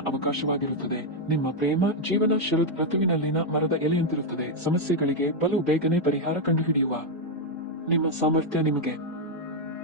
ಅವಕಾಶವಾಗಿರುತ್ತದೆ. ನಿಮ್ಮ ಪ್ರೇಮ ಜೀವನ ಶರದ್ ಋತುವಿನಲ್ಲಿನ ಮರದ ಎಲೆಯಂತಿರುತ್ತದೆ. ಸಮಸ್ಯೆಗಳಿಗೆ ಬಲು ಬೇಗನೆ ಪರಿಹಾರ ಕಂಡುಹಿಡಿಯುವ ನಿಮ್ಮ ಸಾಮರ್ಥ್ಯ ನಿಮಗೆ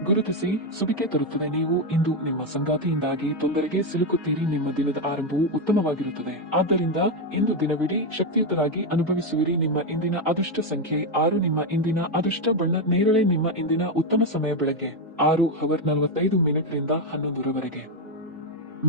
ಗುರುತಿಸಿ ಸುಬಿಕೆ ತರುತ್ತದೆ. ನೀವು ಇಂದು ನಿಮ್ಮ ಸಂಗಾತಿಯಿಂದಾಗಿ ತೊಂದರೆಗೆ ಸಿಲುಕುತ್ತೀರಿ. ನಿಮ್ಮ ದಿನದ ಆರಂಭವು ಉತ್ತಮವಾಗಿರುತ್ತದೆ. ಆದ್ದರಿಂದ ಇಂದು ದಿನವಿಡೀ ಶಕ್ತಿಯುತರಾಗಿ ಅನುಭವಿಸುವಿರಿ. ನಿಮ್ಮ ಇಂದಿನ ಅದೃಷ್ಟ ಸಂಖ್ಯೆ 6. ನಿಮ್ಮ ಇಂದಿನ ಅದೃಷ್ಟ ಬಣ್ಣ ನೇರಳೆ. ನಿಮ್ಮ ಇಂದಿನ ಉತ್ತಮ ಸಮಯ ಬೆಳಗ್ಗೆ 6:45 ರಿಂದ 11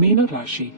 ಮೀನ ರಾಶಿ.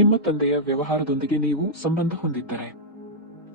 ನಿಮ್ಮ ತಂದೆಯ ವ್ಯವಹಾರದೊಂದಿಗೆ ನೀವು ಸಂಬಂಧ ಹೊಂದಿದ್ದರೆ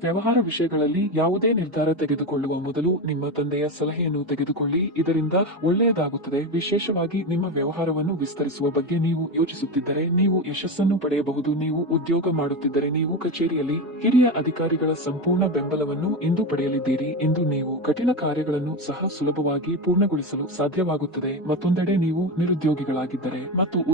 ವ್ಯವಹಾರ ವಿಷಯಗಳಲ್ಲಿ ಯಾವುದೇ ನಿರ್ಧಾರ ತೆಗೆದುಕೊಳ್ಳುವ ಮೊದಲು ನಿಮ್ಮ ತಂದೆಯ ಸಲಹೆಯನ್ನು ತೆಗೆದುಕೊಳ್ಳಿ. ಇದರಿಂದ ಒಳ್ಳೆಯದಾಗುತ್ತದೆ. ವಿಶೇಷವಾಗಿ ನಿಮ್ಮ ವ್ಯವಹಾರವನ್ನು ವಿಸ್ತರಿಸುವ ಬಗ್ಗೆ ನೀವು ಯೋಚಿಸುತ್ತಿದ್ದರೆ ನೀವು ಯಶಸ್ಸನ್ನು ಪಡೆಯಬಹುದು. ನೀವು ಉದ್ಯೋಗ ಮಾಡುತ್ತಿದ್ದರೆ ನೀವು ಕಚೇರಿಯಲ್ಲಿ ಹಿರಿಯ ಅಧಿಕಾರಿಗಳ ಸಂಪೂರ್ಣ ಬೆಂಬಲವನ್ನು ಇಂದು ಪಡೆಯಲಿದ್ದೀರಿ. ಇಂದು ನೀವು ಕಠಿಣ ಕಾರ್ಯಗಳನ್ನು ಸಹ ಸುಲಭವಾಗಿ ಪೂರ್ಣಗೊಳಿಸಲು ಸಾಧ್ಯವಾಗುತ್ತದೆ. ಮತ್ತೊಂದೆಡೆ ನೀವು ನಿರುದ್ಯೋಗಿಗಳಾಗಿದ್ದರೆ ಮತ್ತು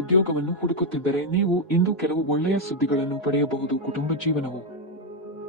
ಉದ್ಯೋಗವನ್ನು ಹುಡುಕುತ್ತಿದ್ದರೆ ನೀವು ಇಂದು ಕೆಲವು ಒಳ್ಳೆಯ ಸುದ್ದಿಗಳನ್ನು ಪಡೆಯಬಹುದು. ಕುಟುಂಬ ಜೀವನವು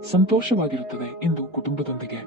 ಸಂತೋಷವಾಗಿರುತ್ತದೆ. ಇಂದು ಕುಟುಂಬದೊಂದಿಗೆ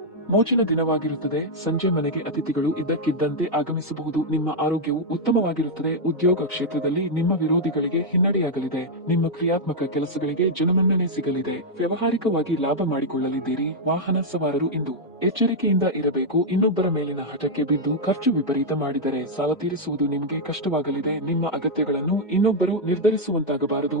ಮೋಜಿನ ದಿನವಾಗಿರುತ್ತದೆ. ಸಂಜೆ ಮನೆಗೆ ಅತಿಥಿಗಳು ಇದ್ದಕ್ಕಿದ್ದಂತೆ ಆಗಮಿಸಬಹುದು. ನಿಮ್ಮ ಆರೋಗ್ಯವು ಉತ್ತಮವಾಗಿರುತ್ತದೆ. ಉದ್ಯೋಗ ಕ್ಷೇತ್ರದಲ್ಲಿ ನಿಮ್ಮ ವಿರೋಧಿಗಳಿಗೆ ಹಿನ್ನಡೆಯಾಗಲಿದೆ. ನಿಮ್ಮ ಕ್ರಿಯಾತ್ಮಕ ಕೆಲಸಗಳಿಗೆ ಜನಮನ್ನಣೆ ಸಿಗಲಿದೆ. ವ್ಯವಹಾರಿಕವಾಗಿ ಲಾಭ ಮಾಡಿಕೊಳ್ಳಲಿದ್ದೀರಿ. ವಾಹನ ಸವಾರರು ಇಂದು ಎಚ್ಚರಿಕೆಯಿಂದ ಇರಬೇಕು. ಇನ್ನೊಬ್ಬರ ಮೇಲಿನ ಹಠಕ್ಕೆ ಬಿದ್ದು ಖರ್ಚು ವಿಪರೀತ ಮಾಡಿದರೆ ಸಾಲ ತೀರಿಸುವುದು ನಿಮಗೆ ಕಷ್ಟವಾಗಲಿದೆ. ನಿಮ್ಮ ಅಗತ್ಯಗಳನ್ನು ಇನ್ನೊಬ್ಬರು ನಿರ್ಧರಿಸುವಂತಾಗಬಾರದು.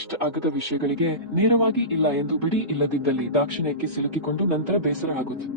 ಇಷ್ಟ ಆಗದ ವಿಷಯಗಳಿಗೆ ನೇರವಾಗಿ ಇಲ್ಲ ಎಂದು ಬಿಡಿ. ಇಲ್ಲದಿದ್ದಲ್ಲಿ ದಾಕ್ಷಿಣ್ಯಕ್ಕೆ ಸಿಲುಕಿಕೊಂಡು ನಂತರ ಬೇಸರ ಆಗುತ್ತದೆ.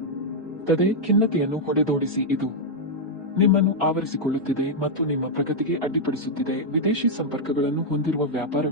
ಖಿನ್ನತೆಯನ್ನು ಹೊಡೆದೋಡಿಸಿ. ಇದು ನಿಮ್ಮನ್ನು ಆವರಿಸಿಕೊಳ್ಳುತ್ತಿದೆ ಮತ್ತು ನಿಮ್ಮ ಪ್ರಗತಿಗೆ ಅಡ್ಡಿಪಡಿಸುತ್ತಿದೆ. ವಿದೇಶಿ ಸಂಪರ್ಕಗಳನ್ನು ಹೊಂದಿರುವ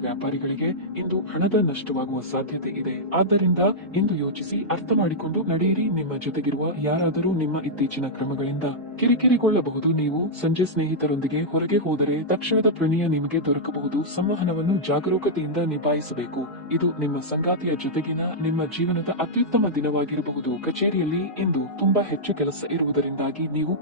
ವ್ಯಾಪಾರಿಗಳಿಗೆ ಇಂದು ಹಣದ ನಷ್ಟವಾಗುವ ಸಾಧ್ಯತೆ ಇದೆ. ಆದ್ದರಿಂದ ಇಂದು ಯೋಚಿಸಿ ಅರ್ಥ ಮಾಡಿಕೊಂಡು ನಡೆಯಿರಿ. ನಿಮ್ಮ ಜೊತೆಗಿರುವ ಯಾರಾದರೂ ನಿಮ್ಮ ಇತ್ತೀಚಿನ ಕ್ರಮಗಳಿಂದ ಕಿರಿಕಿರಿಗೊಳ್ಳಬಹುದು. ನೀವು ಸಂಜೆ ಸ್ನೇಹಿತರೊಂದಿಗೆ ಹೊರಗೆ ಹೋದರೆ ತಕ್ಷಣದ ಪ್ರಣಯ ನಿಮಗೆ ದೊರಕಬಹುದು. ಸಂವಹನವನ್ನು ಜಾಗರೂಕತೆಯಿಂದ ನಿಭಾಯಿಸಬೇಕು. ಇದು ನಿಮ್ಮ ಸಂಗಾತಿಯ ಜೊತೆಗಿನ ನಿಮ್ಮ ಜೀವನದ ಅತ್ಯುತ್ತಮ ದಿನವಾಗಿರಬಹುದು. ಕಚೇರಿಯಲ್ಲಿ ಇಂದು ತುಂಬಾ ಹೆಚ್ಚು ಕೆಲಸ ಇರುವುದರಿಂದಾಗಿ ನೀವು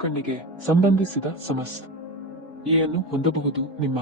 ಕಣ್ಣಿಗೆ ಸಂಬಂಧಿಸಿದ ಸಮಸ್ಯೆಯನ್ನು ಹೊಂದಬಹುದು. ನಿಮ್ಮ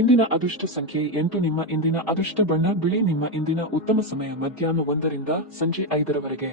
ಇಂದಿನ ಅದೃಷ್ಟ ಸಂಖ್ಯೆ 8. ನಿಮ್ಮ ಇಂದಿನ ಅದೃಷ್ಟ ಬಣ್ಣ ಬಿಳಿ. ನಿಮ್ಮ ಇಂದಿನ ಉತ್ತಮ ಸಮಯ ಮಧ್ಯಾಹ್ನ 1 ರಿಂದ ಸಂಜೆ 5